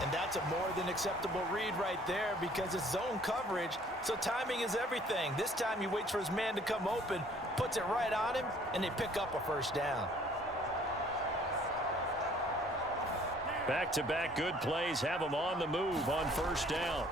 And that's a more than acceptable read right there because it's zone coverage, so timing is everything. This time he waits for his man to come open, puts it right on him, and they pick up a 1st down. Back-to-back good plays have him on the move on 1st down.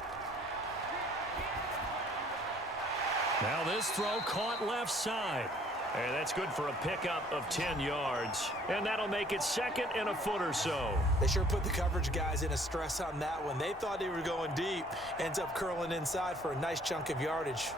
Now this throw caught left side. And that's good for a pickup of 10 yards. And that'll make it 2nd and a foot or so. They sure put the coverage guys in a stress on that one. They thought they were going deep. Ends up curling inside for a nice chunk of yardage.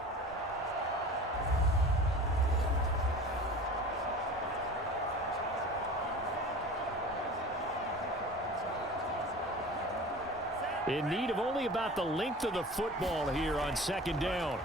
In need of only about the length of the football here on 2nd down.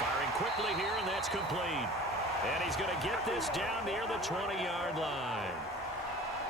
Firing quickly here, and that's complete. And he's going to get this down near the 20-yard line.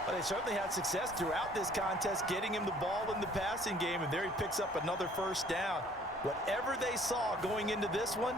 Well, they certainly had success throughout this contest getting him the ball in the passing game, and there he picks up another 1st down. Whatever they saw going into this one,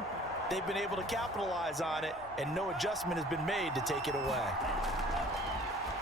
they've been able to capitalize on it, and no adjustment has been made to take it away.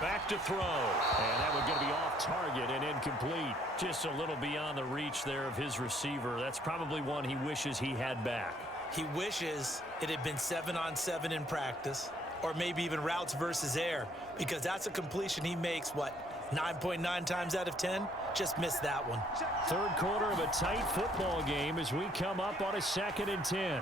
Back to throw. And that one going to be off target and incomplete. Just a little beyond the reach there of his receiver. That's probably one he wishes he had back. He wishes it had been 7-on-7 in practice, or maybe even routes versus air, because that's a completion he makes, 9.9 times out of 10? Just missed that one. 3rd quarter of a tight football game as we come up on a 2nd and 10.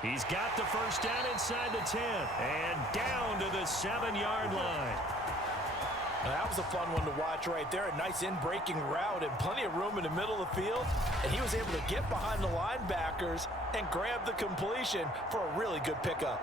He's got the 1st down inside the 10 and down to the 7-yard line. Now, that was a fun one to watch right there. A nice in-breaking route and plenty of room in the middle of the field. And he was able to get behind the linebackers and grab the completion for a really good pickup.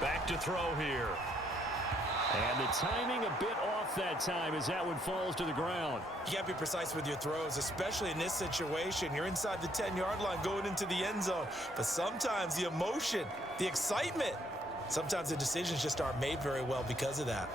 Back to throw here. And the timing a bit off that time as that one falls to the ground. You got to be precise with your throws, especially in this situation. You're inside the 10-yard line going into the end zone. But sometimes the emotion, the excitement, sometimes the decisions just aren't made very well because of that.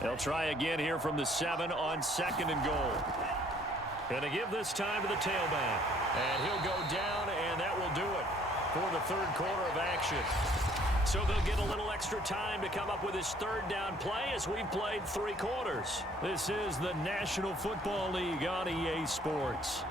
They'll try again here from the 7 on 2nd and goal. Going to give this time to the tailback. And he'll go down, and that will do it for the 3rd quarter of action. So they'll get a little extra time to come up with his 3rd down play as we've played 3 quarters. This is the National Football League on EA Sports.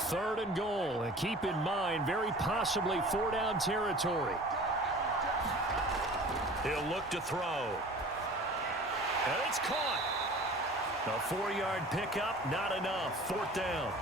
Third and goal, and keep in mind, very possibly 4-down territory. He'll look to throw. And it's caught. A 4-yard pickup, not enough. 4th down.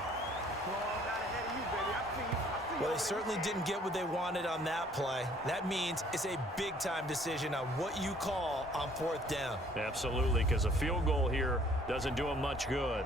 Well, they certainly didn't get what they wanted on that play. That means it's a big-time decision on what you call on 4th down. Absolutely, because a field goal here doesn't do him much good.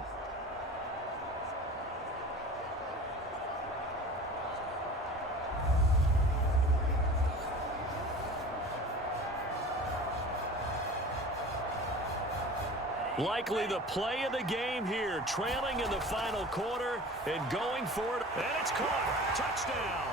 Likely the play of the game here, trailing in the final quarter and going for it. And it's caught. Touchdown.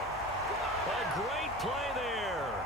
A great play there.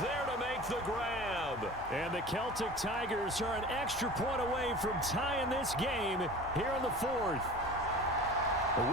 There to make the grab. And the Celtic Tigers are an extra point away from tying this game here in the fourth.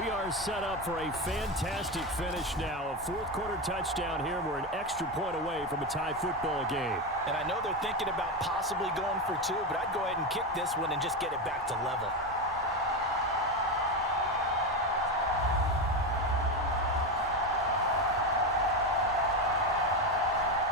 We are set up for a fantastic finish now. A fourth-quarter touchdown here. We're an extra point away from a tie football game. And I know they're thinking about possibly going for two, but I'd go ahead and kick this one and just get it back to level.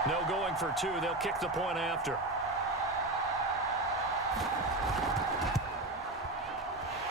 No going for two. They'll kick the point after.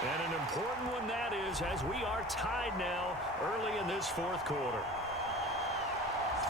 And an important one that is, as we are tied now early in this fourth quarter.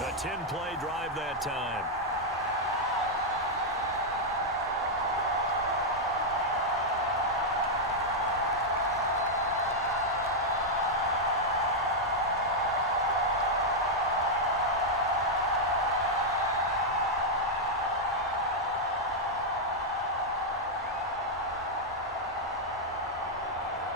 A 10-play drive that time.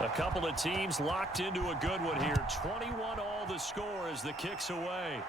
A couple of teams locked into a good one here. 21 all the score as the kick's away.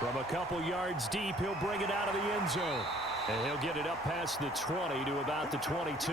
From a couple yards deep, he'll bring it out of the end zone. And he'll get it up past the 20 to about the 22.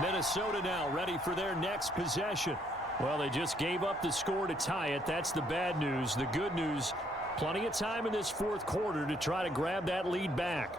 Minnesota now ready for their next possession. Well, they just gave up the score to tie it. That's the bad news. The good news, plenty of time in this fourth quarter to try to grab that lead back.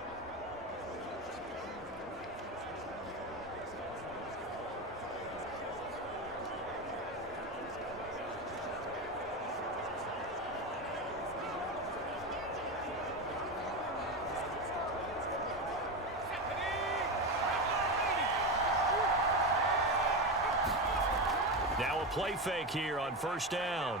Now a play fake here on first down.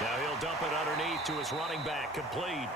Now he'll dump it underneath to his running back, complete.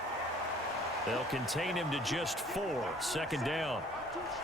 They'll contain him to just 4, second down.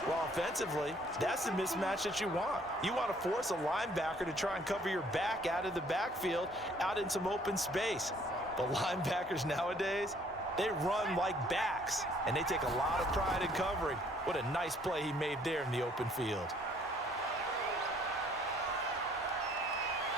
Well, offensively, that's the mismatch that you want. You want to force a linebacker to try and cover your back out of the backfield, out in some open space. But linebackers nowadays, they run like backs, and they take a lot of pride in covering. What a nice play he made there in the open field.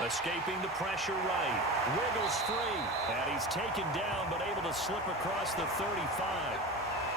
Escaping the pressure right. Wiggles free. And he's taken down, but able to slip across the 35.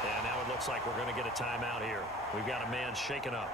And now it looks like we're going to get a timeout here. We've got a man shaken up.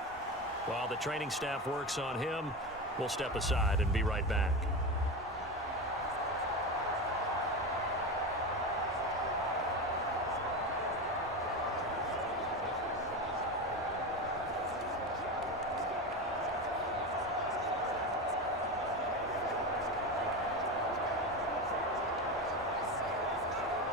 While the training staff works on him, we'll step aside and be right back.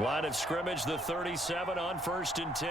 Line of scrimmage, the 37 on 1st and 10.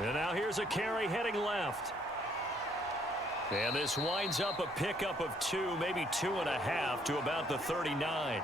And now here's a carry heading left. And this winds up a pickup of 2, maybe 2.5 to about the 39.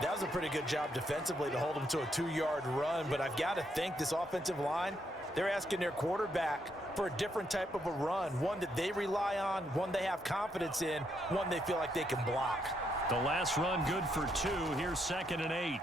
That was a pretty good job defensively to hold him to a 2-yard run, but I've got to think this offensive line, they're asking their quarterback for a different type of a run, one that they rely on, one they have confidence in, one they feel like they can block. The last run good for 2. Here's 2nd and 8.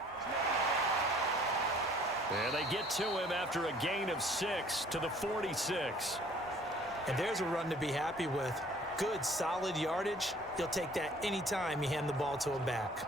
And they get to him after a gain of 6 to the 46. And there's a run to be happy with. Good, solid yardage. He'll take that anytime you hand the ball to him back.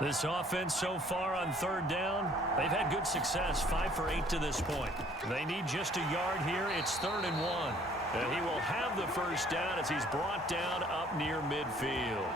This offense so far on 3rd down, they've had good success, 5 for 8 to this point. They need just a yard here. It's 3rd and 1. And he will have the first down as he's brought down up near midfield.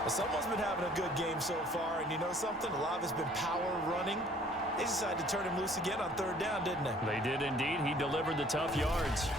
Well, someone's been having a good game so far, and you know something? A lot of it's been power running. They decided to turn him loose again on 3rd down, didn't they? They did indeed. He delivered the tough yards.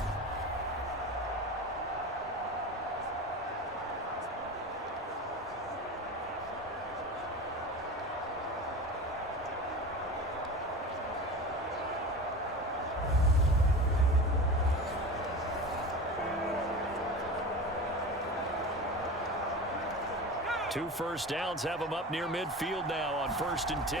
2 first downs have him up near midfield now on 1st and 10.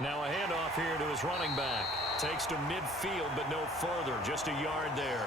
Now a handoff here to his running back. Takes to midfield, but no further. Just a yard there.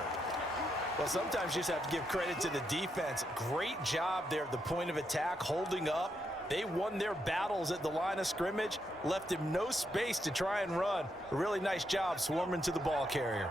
Well, sometimes you just have to give credit to the defense. Great job there at the point of attack, holding up. They won their battles at the line of scrimmage, left him no space to try and run. A really nice job swarming to the ball carrier.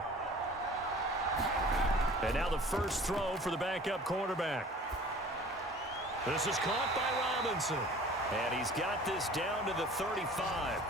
And now the first throw for the backup quarterback. This is caught by Robinson. And he's got this down to the 35.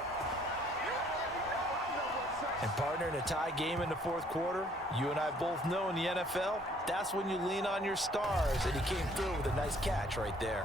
And partner, in a tie game in the fourth quarter, you and I both know in the NFL, that's when you lean on your stars. And he came through with a nice catch right there.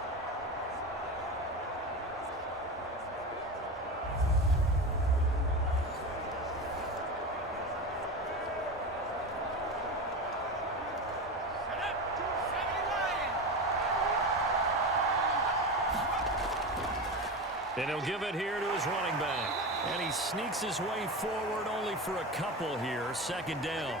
And he'll give it here to his running back. And he sneaks his way forward only for a couple here. 2nd down.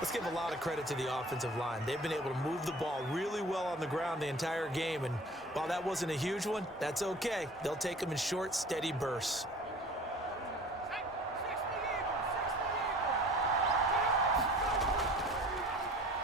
Let's give a lot of credit to the offensive line. They've been able to move the ball really well on the ground the entire game. And while that wasn't a huge one, that's okay. They'll take them in short, steady bursts.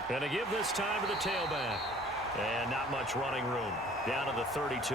And to give this time to the tailback. And not much running room. Down to the 32.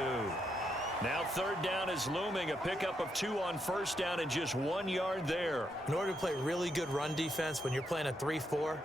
Now 3rd down is looming. A pickup of 2 on 1st down and just 1 yard there. In order to play really good run defense when you're playing a 3-4,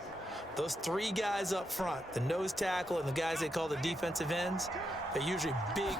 those 3 guys up front, the nose tackle and the guys they call the defensive ends, they're usually big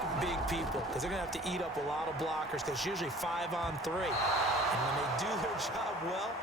people because they're going to have to eat up a lot of blockers because it's usually 5 on 3. And when they do their job well,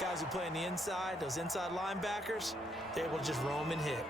guys who play on the inside, those inside linebackers, they're able to just roam and hit.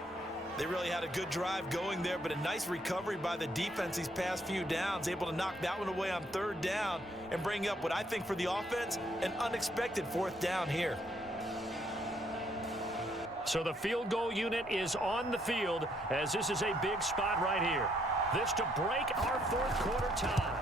They really had a good drive going there, but a nice recovery by the defense these past few downs, able to knock that one away on 3rd down and bring up what I think for the offense, an unexpected 4th down here. So the field goal unit is on the field as this is a big spot right here. This to break our 4th quarter tie.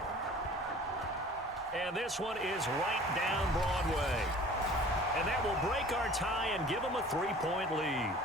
And this one is right down Broadway. And that will break our tie and give them a 3-point lead.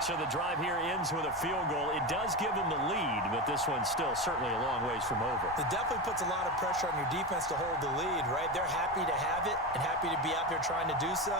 So the drive here ends with a field goal. It does give them the lead, but this one's still certainly a long ways from over. It definitely puts a lot of pressure on your defense to hold the lead, right? They're happy to have it and happy to be out there trying to do so.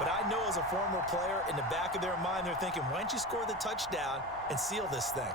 But I know as a former player, in the back of their mind, they're thinking, why don't you score the touchdown and seal this thing?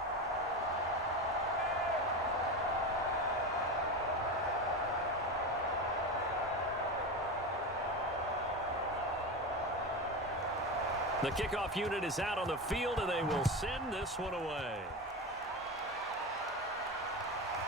The kickoff unit is out on the field, and they will send this one away.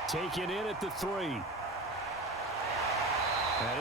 Taken in at the 3. And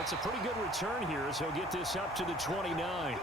it's a pretty good return here as he'll get this up to the 29.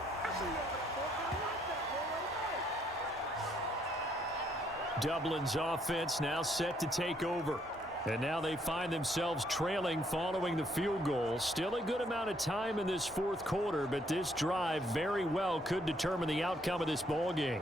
Dublin's offense now set to take over. And now they find themselves trailing following the field goal. Still a good amount of time in this 4th quarter, but this drive very well could determine the outcome of this ball game.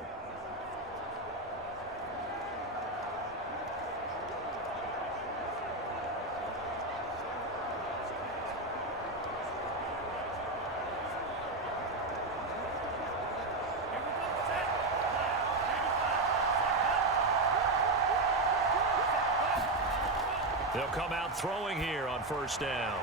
They'll come out throwing here on 1st down.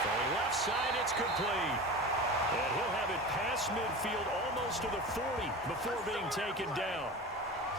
Throwing left side, it's complete. And he'll have it past midfield almost to the 40 before being taken down.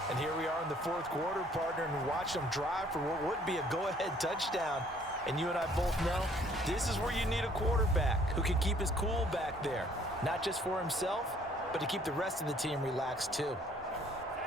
And here we are in the 4th quarter, partner, and watch them drive for what would be a go-ahead touchdown. And you and I both know this is where you need a quarterback who can keep his cool back there. Not just for himself, but to keep the rest of the team relaxed too.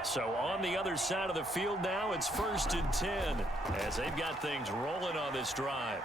So on the other side of the field now, it's 1st and 10 as they've got things rolling on this drive.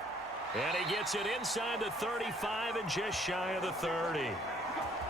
And he gets it inside the 35 and just shy of the 30.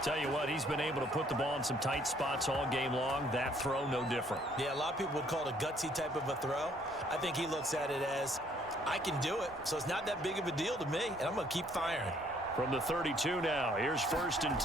Tell you what, he's been able to put the ball in some tight spots all game long. That throw, no different. Yeah, a lot of people would call it a gutsy type of a throw. I think he looks at it as, I can do it, so it's not that big of a deal to me, and I'm going to keep firing. From the 32 now, here's 1st and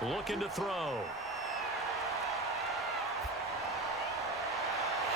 10. Looking to throw.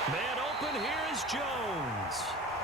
Man open, here is Jones.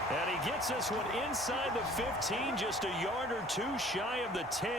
And he gets this one inside the 15, just a yard or two shy of the 10.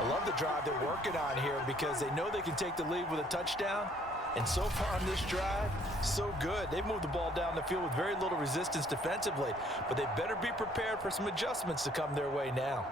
I love the drive they're working on here because they know they can take the lead with a touchdown. And so far on this drive, so good. They've moved the ball down the field with very little resistance defensively, but they better be prepared for some adjustments to come their way now.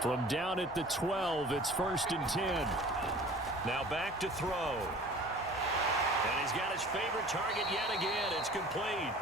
From down at the 12, it's 1st and 10. Now back to throw. And he's got his favorite target yet again. It's complete.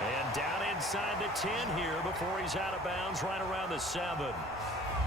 And down inside the 10 here before he's out of bounds right around the 7.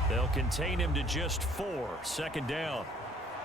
They'll contain him to just 4. 2nd down.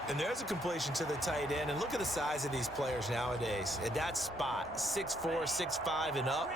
And there's a completion to the tight end. And look at the size of these players nowadays. At that spot, 6'4", 6'5", and up.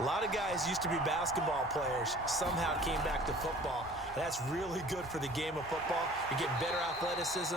A lot of guys used to be basketball players, somehow came back to football. And that's really good for the game of football. You're getting better athleticism,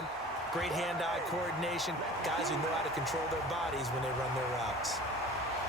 great hand-eye coordination, guys who know how to control their bodies when they run their routes.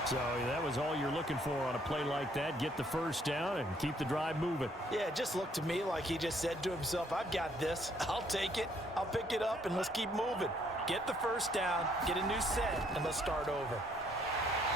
So that was all you're looking for on a play like that. Get the 1st down and keep the drive moving. Yeah, it just looked to me like he just said to himself, I've got this. I'll take it. I'll pick it up, and let's keep moving. Get the 1st down, get a new set, and let's start over.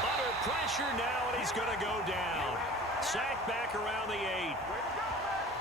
Under pressure now, and he's going to go down. Sack back around the 8.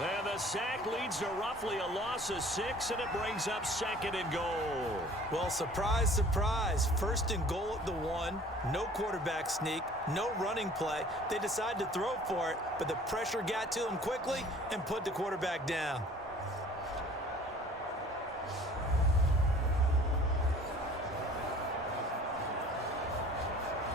And the sack leads to roughly a loss of 6, and it brings up 2nd and goal. Well, surprise, surprise. 1st and goal at the 1. No quarterback sneak. No running play. They decide to throw for it, but the pressure got to them quickly and put the quarterback down.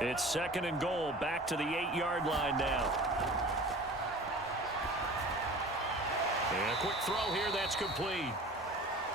It's 2nd and goal, back to the 8-yard line now. And a quick throw here, that's complete.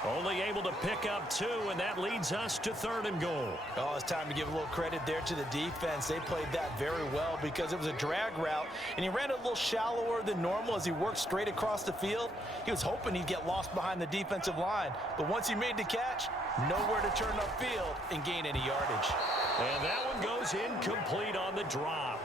Only able to pick up 2, and that leads us to 3rd and goal. Oh, it's time to give a little credit there to the defense. They played that very well because it was a drag route, and he ran a little shallower than normal as he worked straight across the field. He was hoping he'd get lost behind the defensive line, but once he made the catch, nowhere to turn upfield and gain any yardage. And that one goes incomplete on the drop.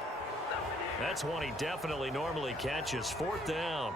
That's one he definitely normally catches. 4th down.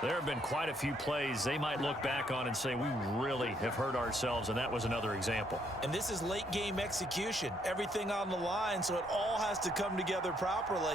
There have been quite a few plays they might look back on and say, we really have hurt ourselves, and that was another example. And this is late game execution. Everything on the line, so it all has to come together properly.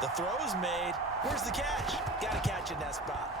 The throw's made. Where's the catch? Got to catch in that spot.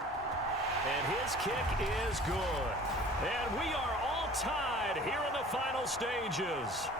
And his kick is good. And we are all tied here in the final stages.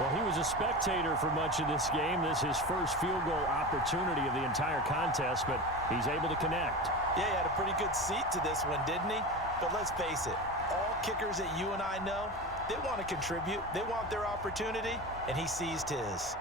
Well, he was a spectator for much of this game. This is his first field goal opportunity of the entire contest, but he's able to connect. Yeah, he had a pretty good seat to this one, didn't he? But let's face it, all kickers that you and I know, they want to contribute. They want their opportunity, and he seized his.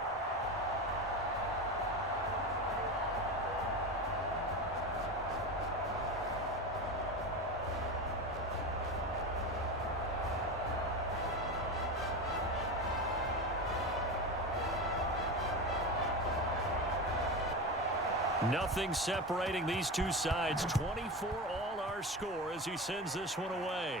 Nothing separating these two sides. 24 all our score as he sends this one away.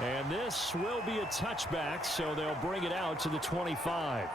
And this will be a touchback, so they'll bring it out to the 25.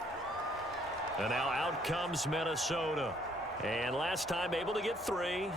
And now out comes Minnesota. And last time able to get 3.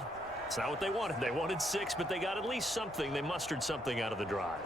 It's not what they wanted. They wanted 6, but they got at least something. They mustered something out of the drive.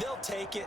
They'll take it.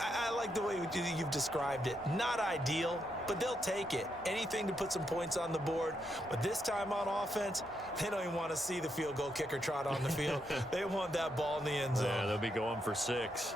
I like the way you've described it. Not ideal, but they'll take it. Anything to put some points on the board. But this time on offense, they don't even want to see the field goal kicker trot on the field. They want that ball in the end zone. Yeah, they'll be going for 6.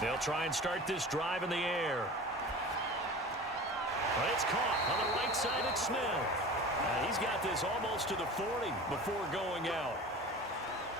They'll try and start this drive in the air. But it's caught on the right side at Smith. And he's got this almost to the 40 before going out.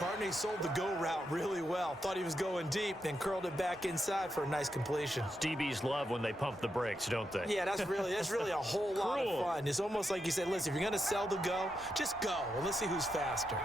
Partner, he sold the go route really well. Thought he was going deep, then curled it back inside for a nice completion. DBs love when they pump the brakes, don't they? Yeah, that's really a whole lot of fun. It's almost like you said, listen, if you're going to sell the go, just go. And let's see who's faster.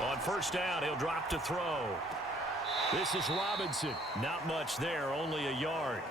On 1st down, he'll drop to throw. This is Robinson. Not much there, only a yard.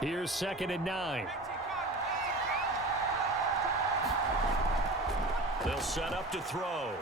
Here's 2nd and 9. They'll set up to throw.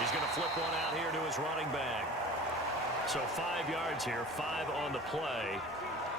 He's going to flip one out here to his running back. So 5 yards here, 5 on the play.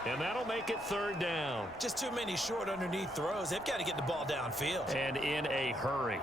And that'll make it 3rd down. Just too many short underneath throws. They've got to get the ball downfield. And in a hurry.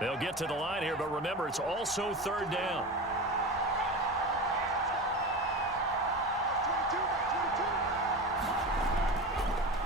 They'll get to the line here, but remember, it's also 3rd down.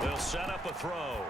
They'll set up a throw.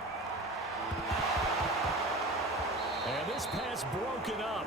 And this pass broken up.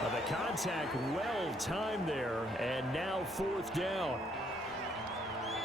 The contact well timed there, and now 4th down.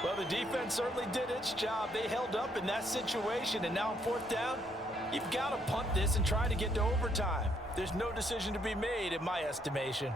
Well, the defense certainly did its job. They held up in that situation, and now on 4th down, you've got to punt this and try to get to overtime. There's no decision to be made in my estimation.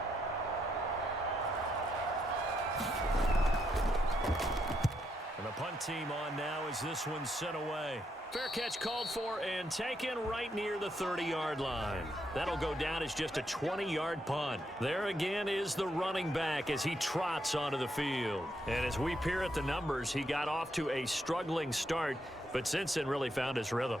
Team on now as this one's sent away. Fair catch called for and taken right near the 30-yard line. That'll go down as just a 20-yard punt. There again is the running back as he trots onto the field. And as we peer at the numbers, he got off to a struggling start, but since then really found his rhythm.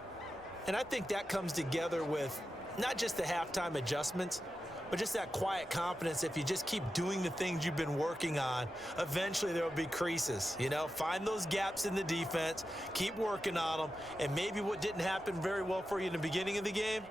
And I think that comes together with not just the halftime adjustments, but just that quiet confidence. If you just keep doing the things you've been working on, eventually there will be creases. You know, find those gaps in the defense, keep working on them, and maybe what didn't happen very well for you in the beginning of the game,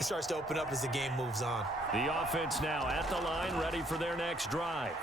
it starts to open up as the game moves on. The offense now at the line, ready for their next drive.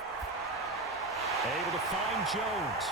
Able to find Jones.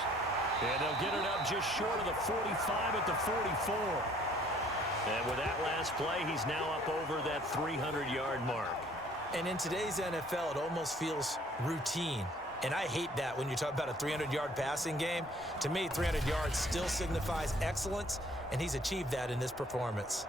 And they'll get it up just short of the 45 at the 44. And with that last play, he's now up over that 300-yard mark. And in today's NFL, it almost feels routine. And I hate that when you talk about a 300-yard passing game. To me, 300 yards still signifies excellence, and he's achieved that in this performance.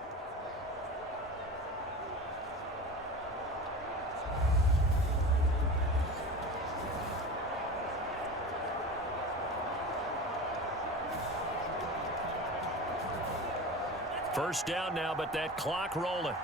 First down now, but that clock rolling.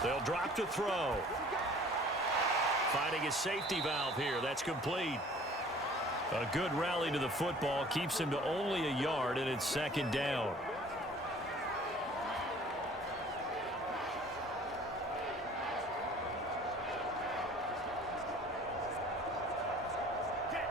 They'll drop to throw. Finding his safety valve here. That's complete. A good rally to the football keeps him to only a yard, and it's 2nd down.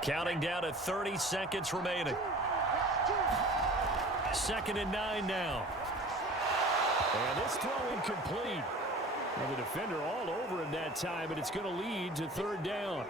Counting down to 30 seconds remaining. 2nd and 9 now. And this throw incomplete. And the defender all over him that time, but it's going to lead to 3rd down.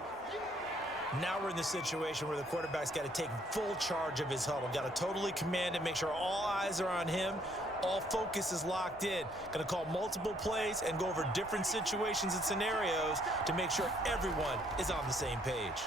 Now we're in the situation where the quarterback's got to take full charge of his huddle. Got to totally command it, make sure all eyes are on him. All focus is locked in. Going to call multiple plays and go over different situations and scenarios to make sure everyone is on the same page.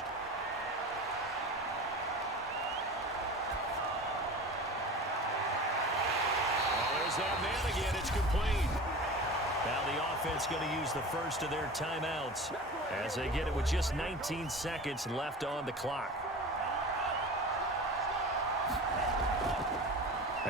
There's that man again. It's complete. Now the offense going to use the first of their timeouts as they get it with just 19 seconds left on the clock.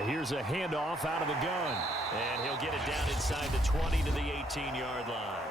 Here's a handoff out of the gun. And he'll get it down inside the 20 to the 18-yard line.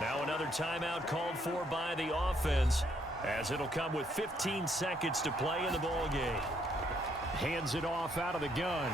Now another timeout called for by the offense as it'll come with 15 seconds to play in the ball game. Hands it off out of the gun.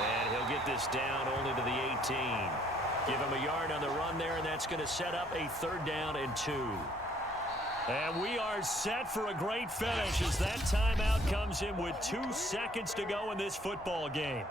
And he'll get this down only to the 18. Give him a yard on the run there, and that's going to set up a 3rd down and 2. And we are set for a great finish as that timeout comes in with 2 seconds to go in this football game.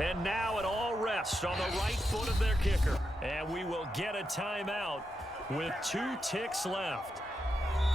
And now it all rests on the right foot of their kicker. And we will get a timeout with 2 ticks left.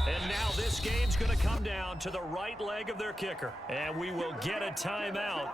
And now this game's going to come down to the right leg of their kicker. And we will get a timeout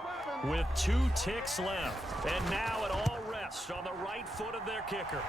with 2 ticks left. And now it all rests on the right foot of their kicker.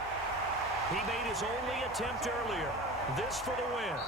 He made his only attempt earlier. This for the win.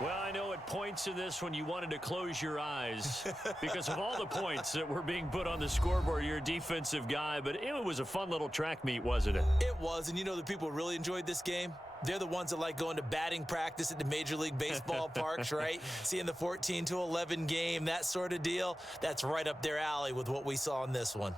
Well, I know at points in this when you wanted to close your eyes because of all the points that were being put on the scoreboard. You're a defensive guy, but it was a fun little track meet, wasn't it? It was, and you know the people really enjoyed this game? They're the ones that like going to batting practice at the Major League Baseball parks, right? Seeing the 14-11 game, that sort of deal. That's right up their alley with what we saw in this one.